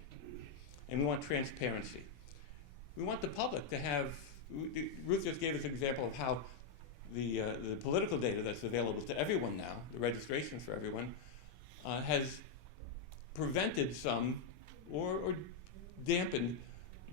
And we want transparency. We want the public to have, Ruth just gave us an example of how the political data that's available to everyone now, the registration for everyone, has prevented some or dampened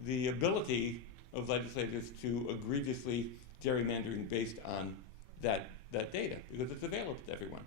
the ability of legislators to egregiously gerrymandering based on that data, because it's available to everyone.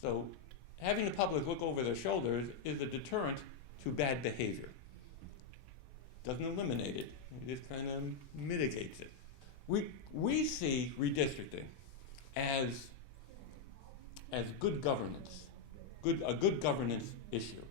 So having the public look over their shoulders is a deterrent to bad behavior. Doesn't eliminate it, it just kind of mitigates it. We see redistricting as good governance, a good governance issue.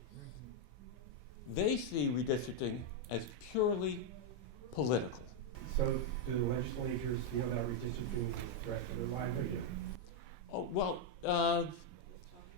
They see redistricting as purely political. So do the legislatures feel that redistricting is a threat to their livelihood? Oh, well,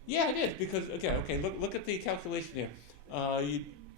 yeah, it is, because, okay, look at the calculation here.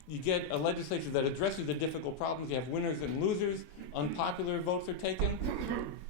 You get a legislature that addresses the difficult problems. You have winners and losers. Unpopular votes are taken,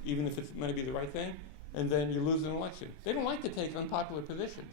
even if it might be the right thing, and then you lose an election. They don't like to take unpopular positions.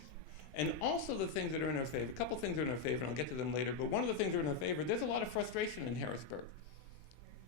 And also the things that are in our favor, a couple things are in our favor, and I'll get to them later, but one of the things that are in our favor, there's a lot of frustration in Harrisburg.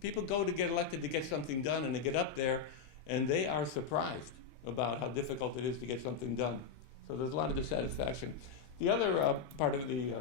People go to get elected to get something done, and they get up there, and they are surprised about how difficult it is to get something done. So there's a lot of dissatisfaction. The other part of the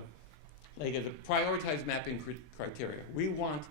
the prioritized mapping criteria. We want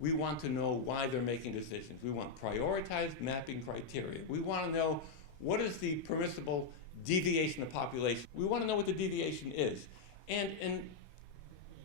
to know why they're making decisions. We want prioritized mapping criteria. We want to know what is the permissible deviation of population. We want to know what the deviation is, and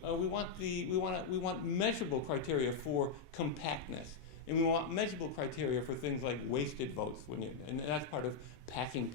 we want measurable criteria for compactness, and we want measurable criteria for things like wasted votes. And that's part of packing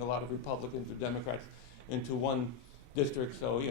a lot of Republicans or Democrats into one district. So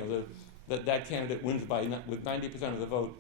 that candidate wins with 90% of the vote.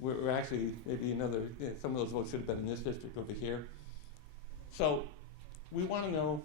We're actually maybe some of those votes should have been in this district over here. So we want to know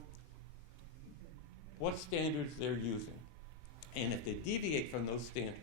what standards they're using. And if they deviate from those standards,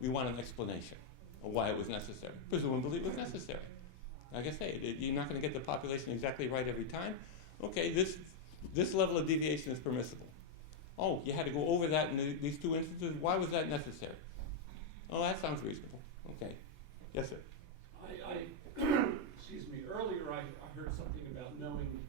we want an explanation of why it was necessary. Presumably it was necessary. Like I say, you're not going to get the population exactly right every time. Okay, this level of deviation is permissible. Oh, you had to go over that in these two instances. Why was that necessary? Oh, that sounds reasonable. Okay. Yes, sir. Excuse me, earlier I heard something about knowing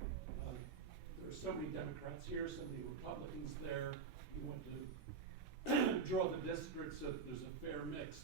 there's so many Democrats here, so many Republicans there. You want to draw the districts so that there's a fair mix.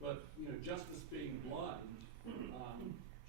But, justice being blind,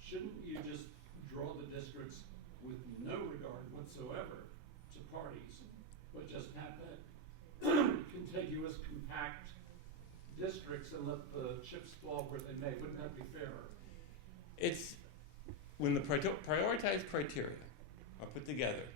shouldn't you just draw the districts with no regard whatsoever to parties, but just have that contiguous, compact districts and let the chips fall where they may? Wouldn't that be fairer? It's when the prioritized criteria are put together,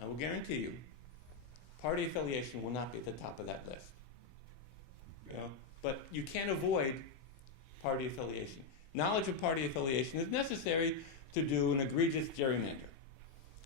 I will guarantee you, party affiliation will not be at the top of that list. But you can't avoid party affiliation. Knowledge of party affiliation is necessary to do an egregious gerrymander.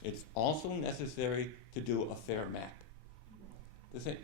It's also necessary to do a fair map. The same.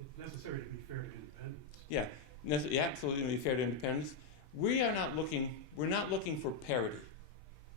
It's necessary to be fair to independence. Yeah, absolutely to be fair to independence. We're not looking for parity.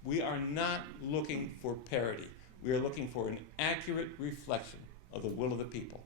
We are not looking for parity. We are looking for an accurate reflection of the will of the people.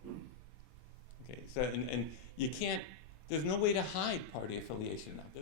Okay, so and you can't. There's no way to hide party affiliation now.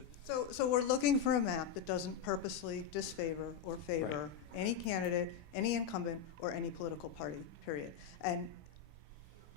So we're looking for a map that doesn't purposely disfavor or favor any candidate, any incumbent, or any political party, period. And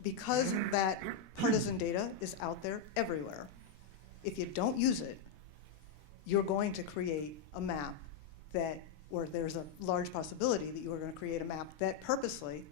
because that partisan data is out there everywhere, if you don't use it, you're going to create a map that or there's a large possibility that you are going to create a map that purposely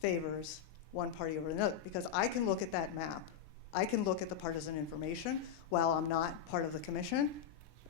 favors one party over another. Because I can look at that map, I can look at the partisan information while I'm not part of the commission,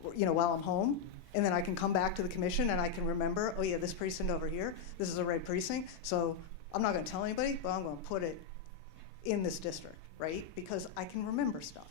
while I'm home, and then I can come back to the commission and I can remember, oh yeah, this precinct over here, this is a red precinct, so I'm not going to tell anybody, but I'm going to put it in this district, right? Because I can remember stuff.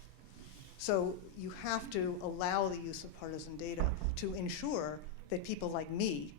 So you have to allow the use of partisan data to ensure that people like me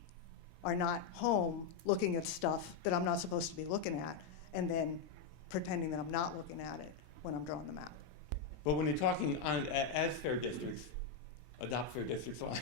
are not home looking at stuff that I'm not supposed to be looking at and then pretending that I'm not looking at it when I'm drawing the map. But when you're talking as fair districts, adopt fair districts line.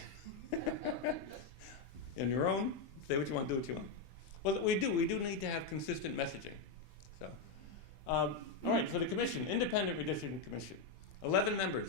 In your own, say what you want, do what you want. Well, we do need to have consistent messaging. So, all right, so the commission, independent redistricting commission, 11 members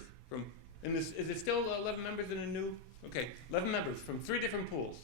is it still 11 members in a new? Okay, 11 members from 3 different pools.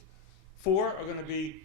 4 are going to be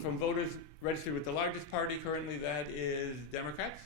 from voters registered with the largest party currently, that is Democrats.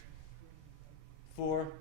4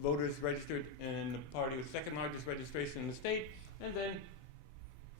voters registered in the party with second largest registration in the state, and then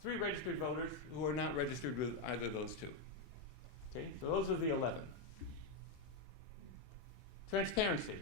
3 registered voters who are not registered with either of those 2. Okay, so those are the 11. Transparency.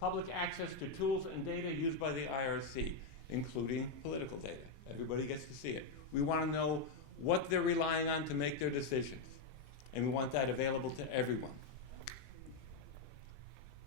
Public access to tools and data used by the IRC, including political data. Everybody gets to see it. We want to know what they're relying on to make their decisions, and we want that available to everyone.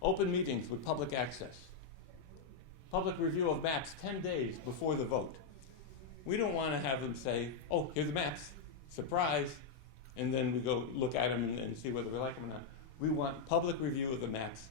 Open meetings with public access. Public review of maps 10 days before the vote. We don't want to have them say, oh, here's the maps, surprise, and then we go look at them and see whether we like them or not. We want public review of the maps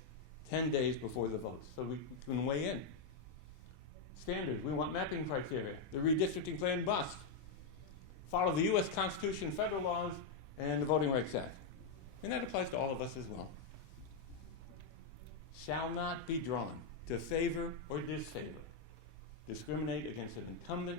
10 days before the vote so we can weigh in. Standards, we want mapping criteria. The redistricting plan must follow the U.S. Constitution, federal laws, and the Voting Rights Act. And that applies to all of us as well. Shall not be drawn to favor or disfavor, discriminate against an incumbent,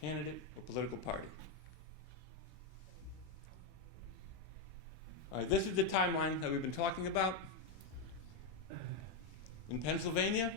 candidate, or political party. All right, this is the timeline that we've been talking about. In Pennsylvania,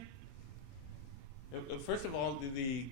first of all, the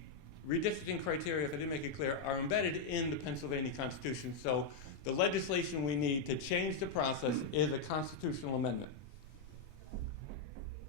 redistricting criteria, if I didn't make it clear, are embedded in the Pennsylvania Constitution. So the legislation we need to change the process is a constitutional amendment.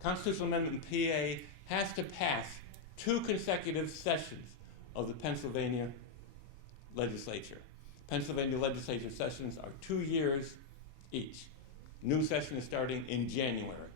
Constitutional amendment in PA has to pass 2 consecutive sessions of the Pennsylvania legislature. Pennsylvania legislature sessions are 2 years each. New session is starting in January.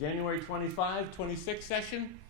January 25, 26 session,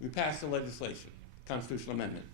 we pass the legislation, constitutional amendment.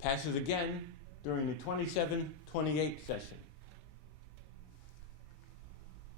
Passes again during the 27-28 session.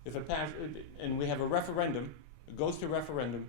If it passes, and we have a referendum, it goes to referendum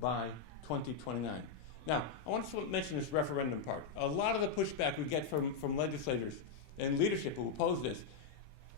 by 2029. Now, I want to mention this referendum part. A lot of the pushback we get from legislators and leadership who oppose this,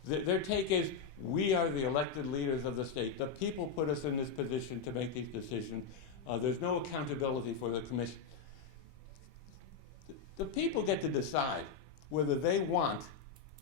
their take is, we are the elected leaders of the state. The people put us in this position to make these decisions. There's no accountability for the commission. The people get to decide whether they want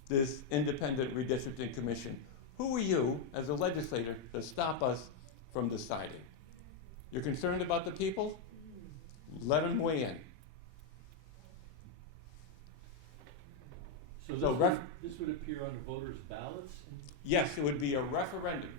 this independent redistricting commission. Who are you, as a legislator, to stop us from deciding? You're concerned about the people? Let them weigh in. So this would appear on the voters' ballots? Yes, it would be a referendum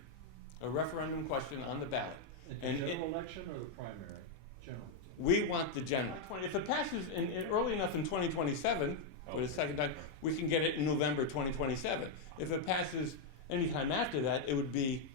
question on the ballot. The general election or the primary? General. We want the general. If it passes early enough in 2027, for the second time, we can get it in November 2027. If it passes any time after that, it would be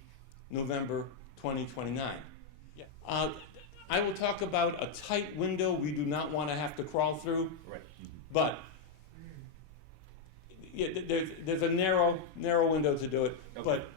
November 2029. Yeah. I will talk about a tight window we do not want to have to crawl through. Right. But yeah, there's a narrow window to do it. Okay. But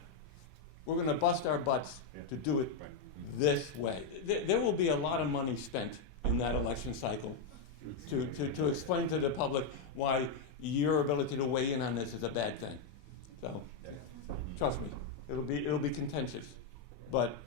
we're going to bust our butts to do it this way. There will be a lot of money spent in that election cycle to explain to the public why your ability to weigh in on this is a bad thing. So, trust me, it'll be contentious, but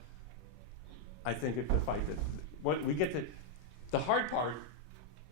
I think it's a fight that what we get to. The hard part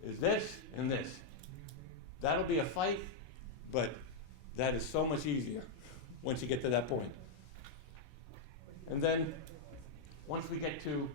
is this and this. That'll be a fight, but that is so much easier once you get to that point. And then once we get to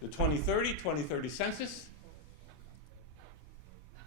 the 2030 census,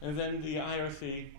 and then the IRC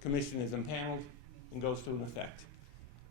commission is impaneled and goes into effect.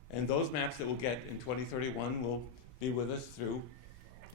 And those maps that we'll get in 2031 will be with us through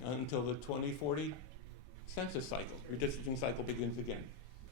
until the 2040 census cycle, redistricting cycle begins again.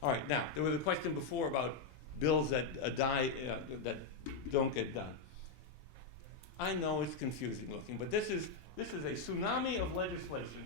All right, now, there was a question before about bills that that don't get done. I know it's confusing looking, but this is a tsunami of legislation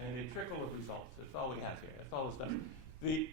and a trickle of results. That's all we have here. That's all it's done. The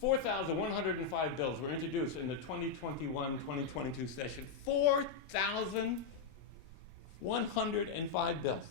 4,105 bills were introduced in the 2021-2022 session. 4,105 bills.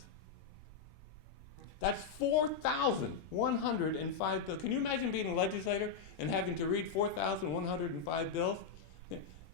That's 4,105 bills. Can you imagine being a legislator and having to read 4,105 bills?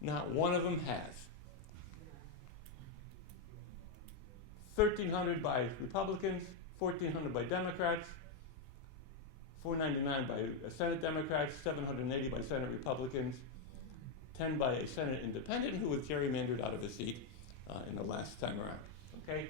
Not one of them has. 1,300 by Republicans, 1,400 by Democrats, 499 by Senate Democrats, 780 by Senate Republicans, 10 by a Senate Independent who was gerrymandered out of his seat in the last time around. Okay?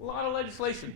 A lot of legislation.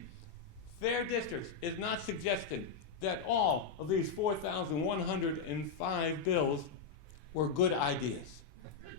Fair Districts is not suggesting that all of these 4,105 bills were good ideas.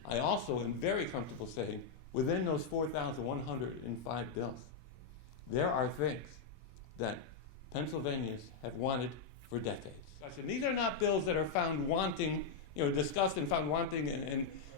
I also am very comfortable saying within those 4,105 bills, there are things that Pennsylvanians have wanted for decades. And these are not bills that are found wanting, discussed and found wanting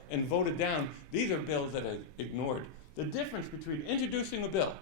and voted down. These are bills that are ignored. The difference between introducing a bill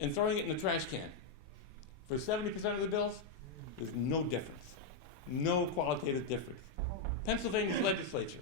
and throwing it in the trash can for 70% of the bills, there's no difference. No qualitative difference. Pennsylvania's legislature,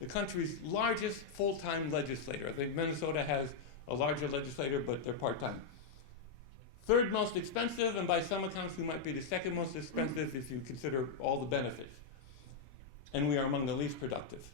the country's largest full-time legislator. I think Minnesota has a larger legislator, but they're part-time. Third most expensive, and by some accounts we might be the second most expensive if you consider all the benefits. And we are among the least productive.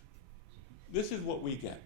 This is what we get.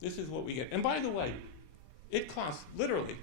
This is what we get. And by the way, it costs literally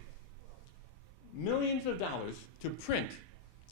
millions of dollars to print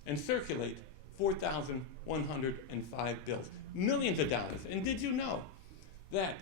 and circulate 4,105 bills. Millions of dollars. And did you know that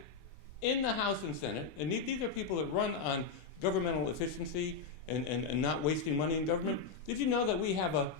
in the House and Senate, and these are people that run on governmental efficiency and not wasting money in government, did you know that we have a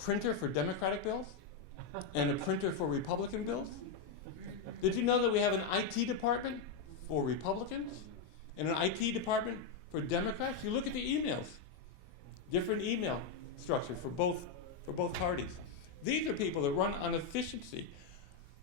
printer for Democratic bills and a printer for Republican bills? Did you know that we have an IT department for Republicans and an IT department for Democrats? You look at the emails, different email structure for both parties. These are people that run on efficiency.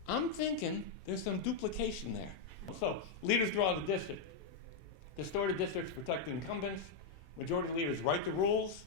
I'm thinking there's some duplication there. So, leaders draw the district. Distorted districts protect the incumbents. Majority leaders write the rules.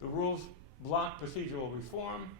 The rules block procedural reform.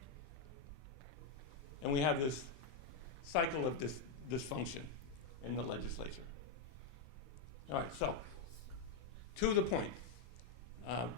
And we have this cycle of dysfunction in the legislature. All right, so, to the point. How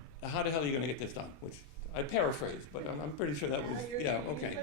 the hell are you going to get this done? Which I paraphrased, but I'm pretty sure that was, okay.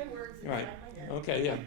Right, okay, yeah.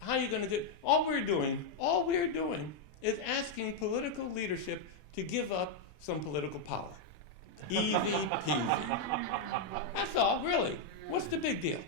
How are you going to do it? All we're doing is asking political leadership to give up some political power. Easy peasy. That's all, really. What's the big deal?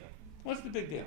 What's the big deal?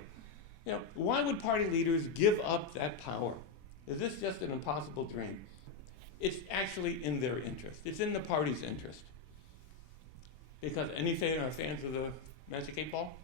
Why would party leaders give up that power? Is this just an impossible dream? It's actually in their interest. It's in the party's interest. Because any fans of the Magic 8 Ball?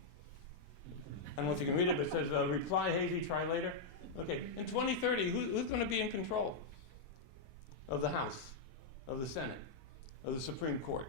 I don't know if you can read it, but it says, reply hazy, try later. Okay, in 2030, who's going to be in control of the House, of the Senate, of the Supreme Court?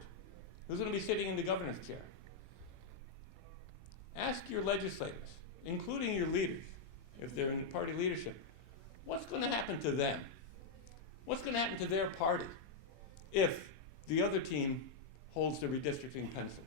Who's going to be sitting in the governor's chair? Ask your legislators, including your leaders, if they're in the party leadership, what's going to happen to them? What's going to happen to their party if the other team holds the redistricting pencil?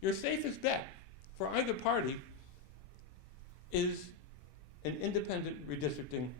Your safest bet for either party is an independent redistricting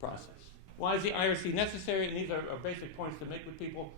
process. Why is the IRC necessary? And these are basic points to make with people.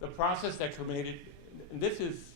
The process that created, and this is,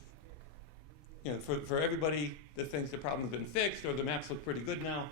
for everybody that thinks the problem's been fixed or the maps look pretty good now,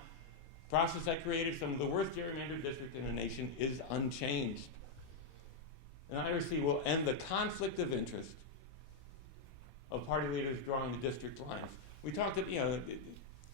process that created some of the worst gerrymandered districts in the nation is unchanged. And IRC will end the conflict of interest of party leaders drawing the district lines. We talked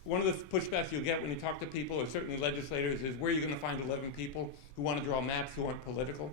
one of the pushbacks you'll get when you talk to people, or certainly legislators, is where are you going to find 11 people who want to draw maps who aren't political?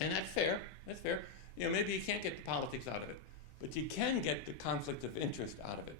And that's fair. That's fair. maybe you can't get the politics out of it, but you can get the conflict of interest out of it.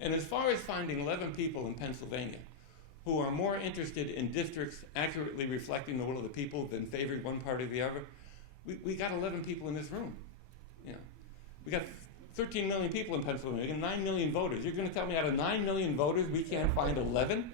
And as far as finding 11 people in Pennsylvania who are more interested in districts accurately reflecting the will of the people than favoring one party or the other, we got 11 people in this room. We got 13 million people in Pennsylvania. We got 9 million voters. You're going to tell me out of 9 million voters we can't find 11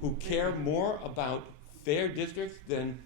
who care more about fair districts than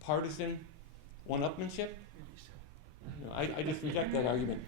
partisan one-upmanship? I just reject that argument.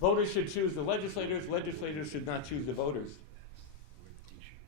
Voters should choose the legislators. Legislators should not choose the voters.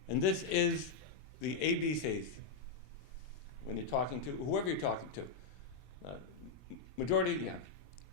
And this is the ABCs when you're talking to whoever you're talking to. Majority, yeah.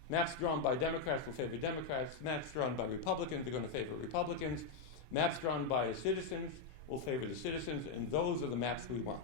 Maps drawn by Democrats will favor Democrats. Maps drawn by Republicans are going to favor Republicans. Maps drawn by citizens will favor the citizens, and those are the maps we want.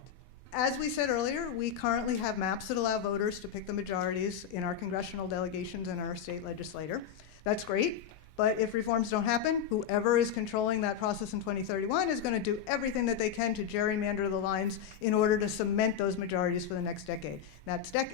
As we said earlier, we currently have maps that allow voters to pick the majorities in our congressional delegations and our state legislature. That's great, but if reforms don't happen, whoever is controlling that process in 2031 is going to do everything that they can to gerrymander the lines in order to cement those majorities for the next decade.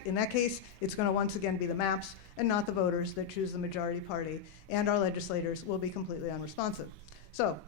In that case, it's going to once again be the maps and not the voters that choose the majority party, and our legislators will be completely unresponsive. So,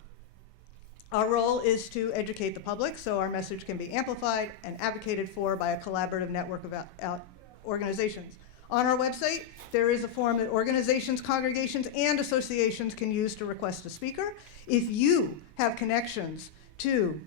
our role is to educate the public so our message can be amplified and advocated for by a collaborative network of organizations. On our website, there is a form that organizations, congregations, and associations can use to request a speaker. If you have connections to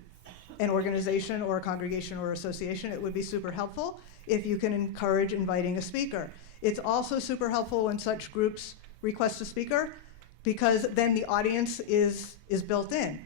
an organization or a congregation or association, it would be super helpful if you can encourage inviting a speaker. It's also super helpful when such groups request a speaker because then the audience is built in.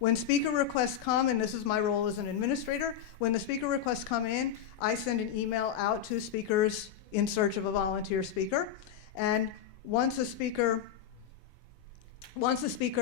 When speaker requests come, and this is my role as an administrator, when the speaker requests come in, I send an email out to speakers in search of a volunteer speaker. And once a speaker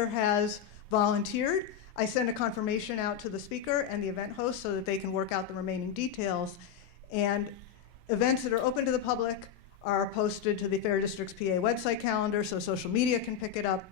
has volunteered, I send a confirmation out to the speaker and the event host so that they can work out the remaining details. And events that are open to the public are posted to the Fair Districts PA website calendar so social media can pick it up.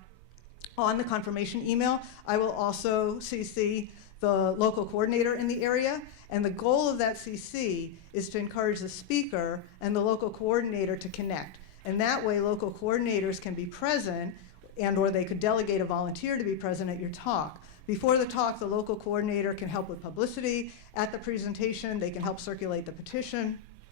On the confirmation email, I will also CC the local coordinator in the area, and the goal of that CC is to encourage the speaker and the local coordinator to connect. And that way, local coordinators can be present, and or they could delegate a volunteer to be present at your talk. Before the talk, the local coordinator can help with publicity. At the presentation, they can help circulate the petition.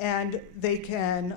And they can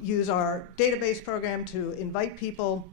use our database program to invite people.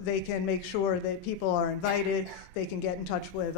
They can make sure that people are invited. They can get in touch with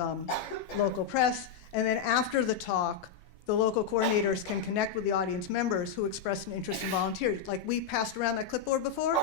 local press. And then after the talk, the local coordinators can connect with the audience members who expressed an interest in volunteering. Like we passed around that clipboard before,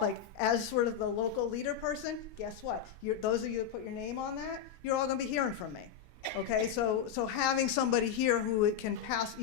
like as sort of the local leader person, guess what? Those of you that put your name on that, you're all gonna be hearing from me. Okay, so having somebody here who can pass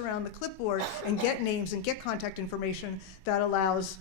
around the clipboard and get names and get contact information, that allows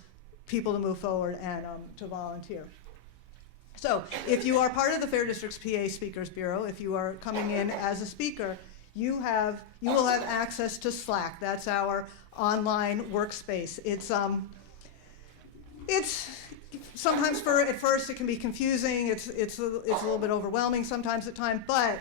people to move forward and to volunteer. So if you are part of the Fair Districts PA Speakers Bureau, if you are coming in as a speaker, you will have access to Slack. That's our online workspace. It's sometimes at first it can be confusing. It's a little bit overwhelming sometimes at times, but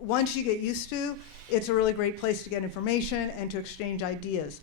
once you get used to, it's a really great place to get information and to exchange ideas.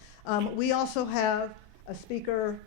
We also have a speaker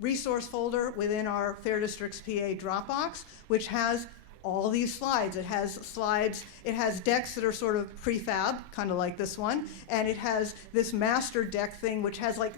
resource folder within our Fair Districts PA Dropbox, which has all these slides. It has decks that are sort of prefab, kind of like this one, and it has this master deck thing which has like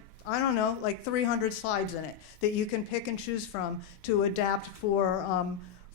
300 slides in it that you can pick and choose from to adapt for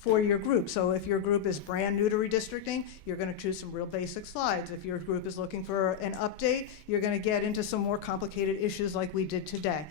your group. So if your group is brand new to redistricting, you're going to choose some real basic slides. If your group is looking for an update, you're going to get into some more complicated issues like we did today.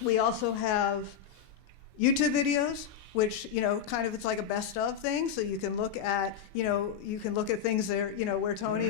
We also have YouTube videos, which kind of it's like a best of thing. So you can look at things there where Tony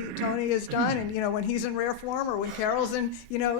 is done, and when he's in rare form or when Carol's in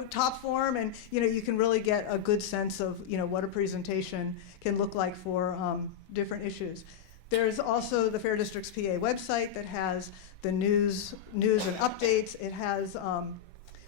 top form, and you can really get a good sense of what a presentation can look like for different issues. There's also the Fair Districts PA website that has the news and updates. It has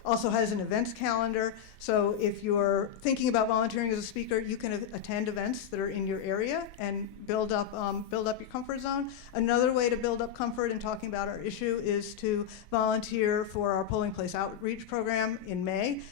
also has an events calendar. So if you're thinking about volunteering as a speaker, you can attend events that are in your area and build up your comfort zone. Another way to build up comfort in talking about our issue is to volunteer for our polling place outreach program in May.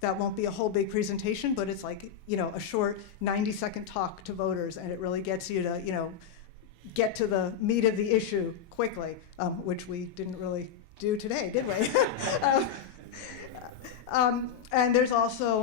That won't be a whole big presentation, but it's like, a short 90-second talk to voters, and it really gets you to, get to the meat of the issue quickly, which we didn't really do today, did we? And there's also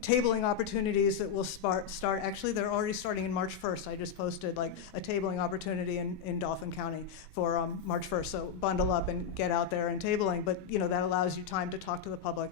tabling opportunities that will start. Actually, they're already starting in March 1st. I just posted like a tabling opportunity in Dauphin County for March 1st. So bundle up and get out there and tabling. But that allows you time to talk to the public,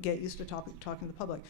get used to talking to the public.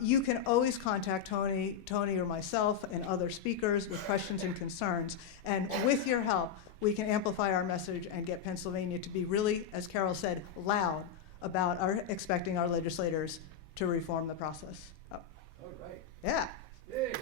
You can always contact Tony or myself and other speakers with questions and concerns. And with your help, we can amplify our message and get Pennsylvania to be really, as Carol said, loud about expecting our legislators to reform the process. Oh. All right. Yeah. Yay.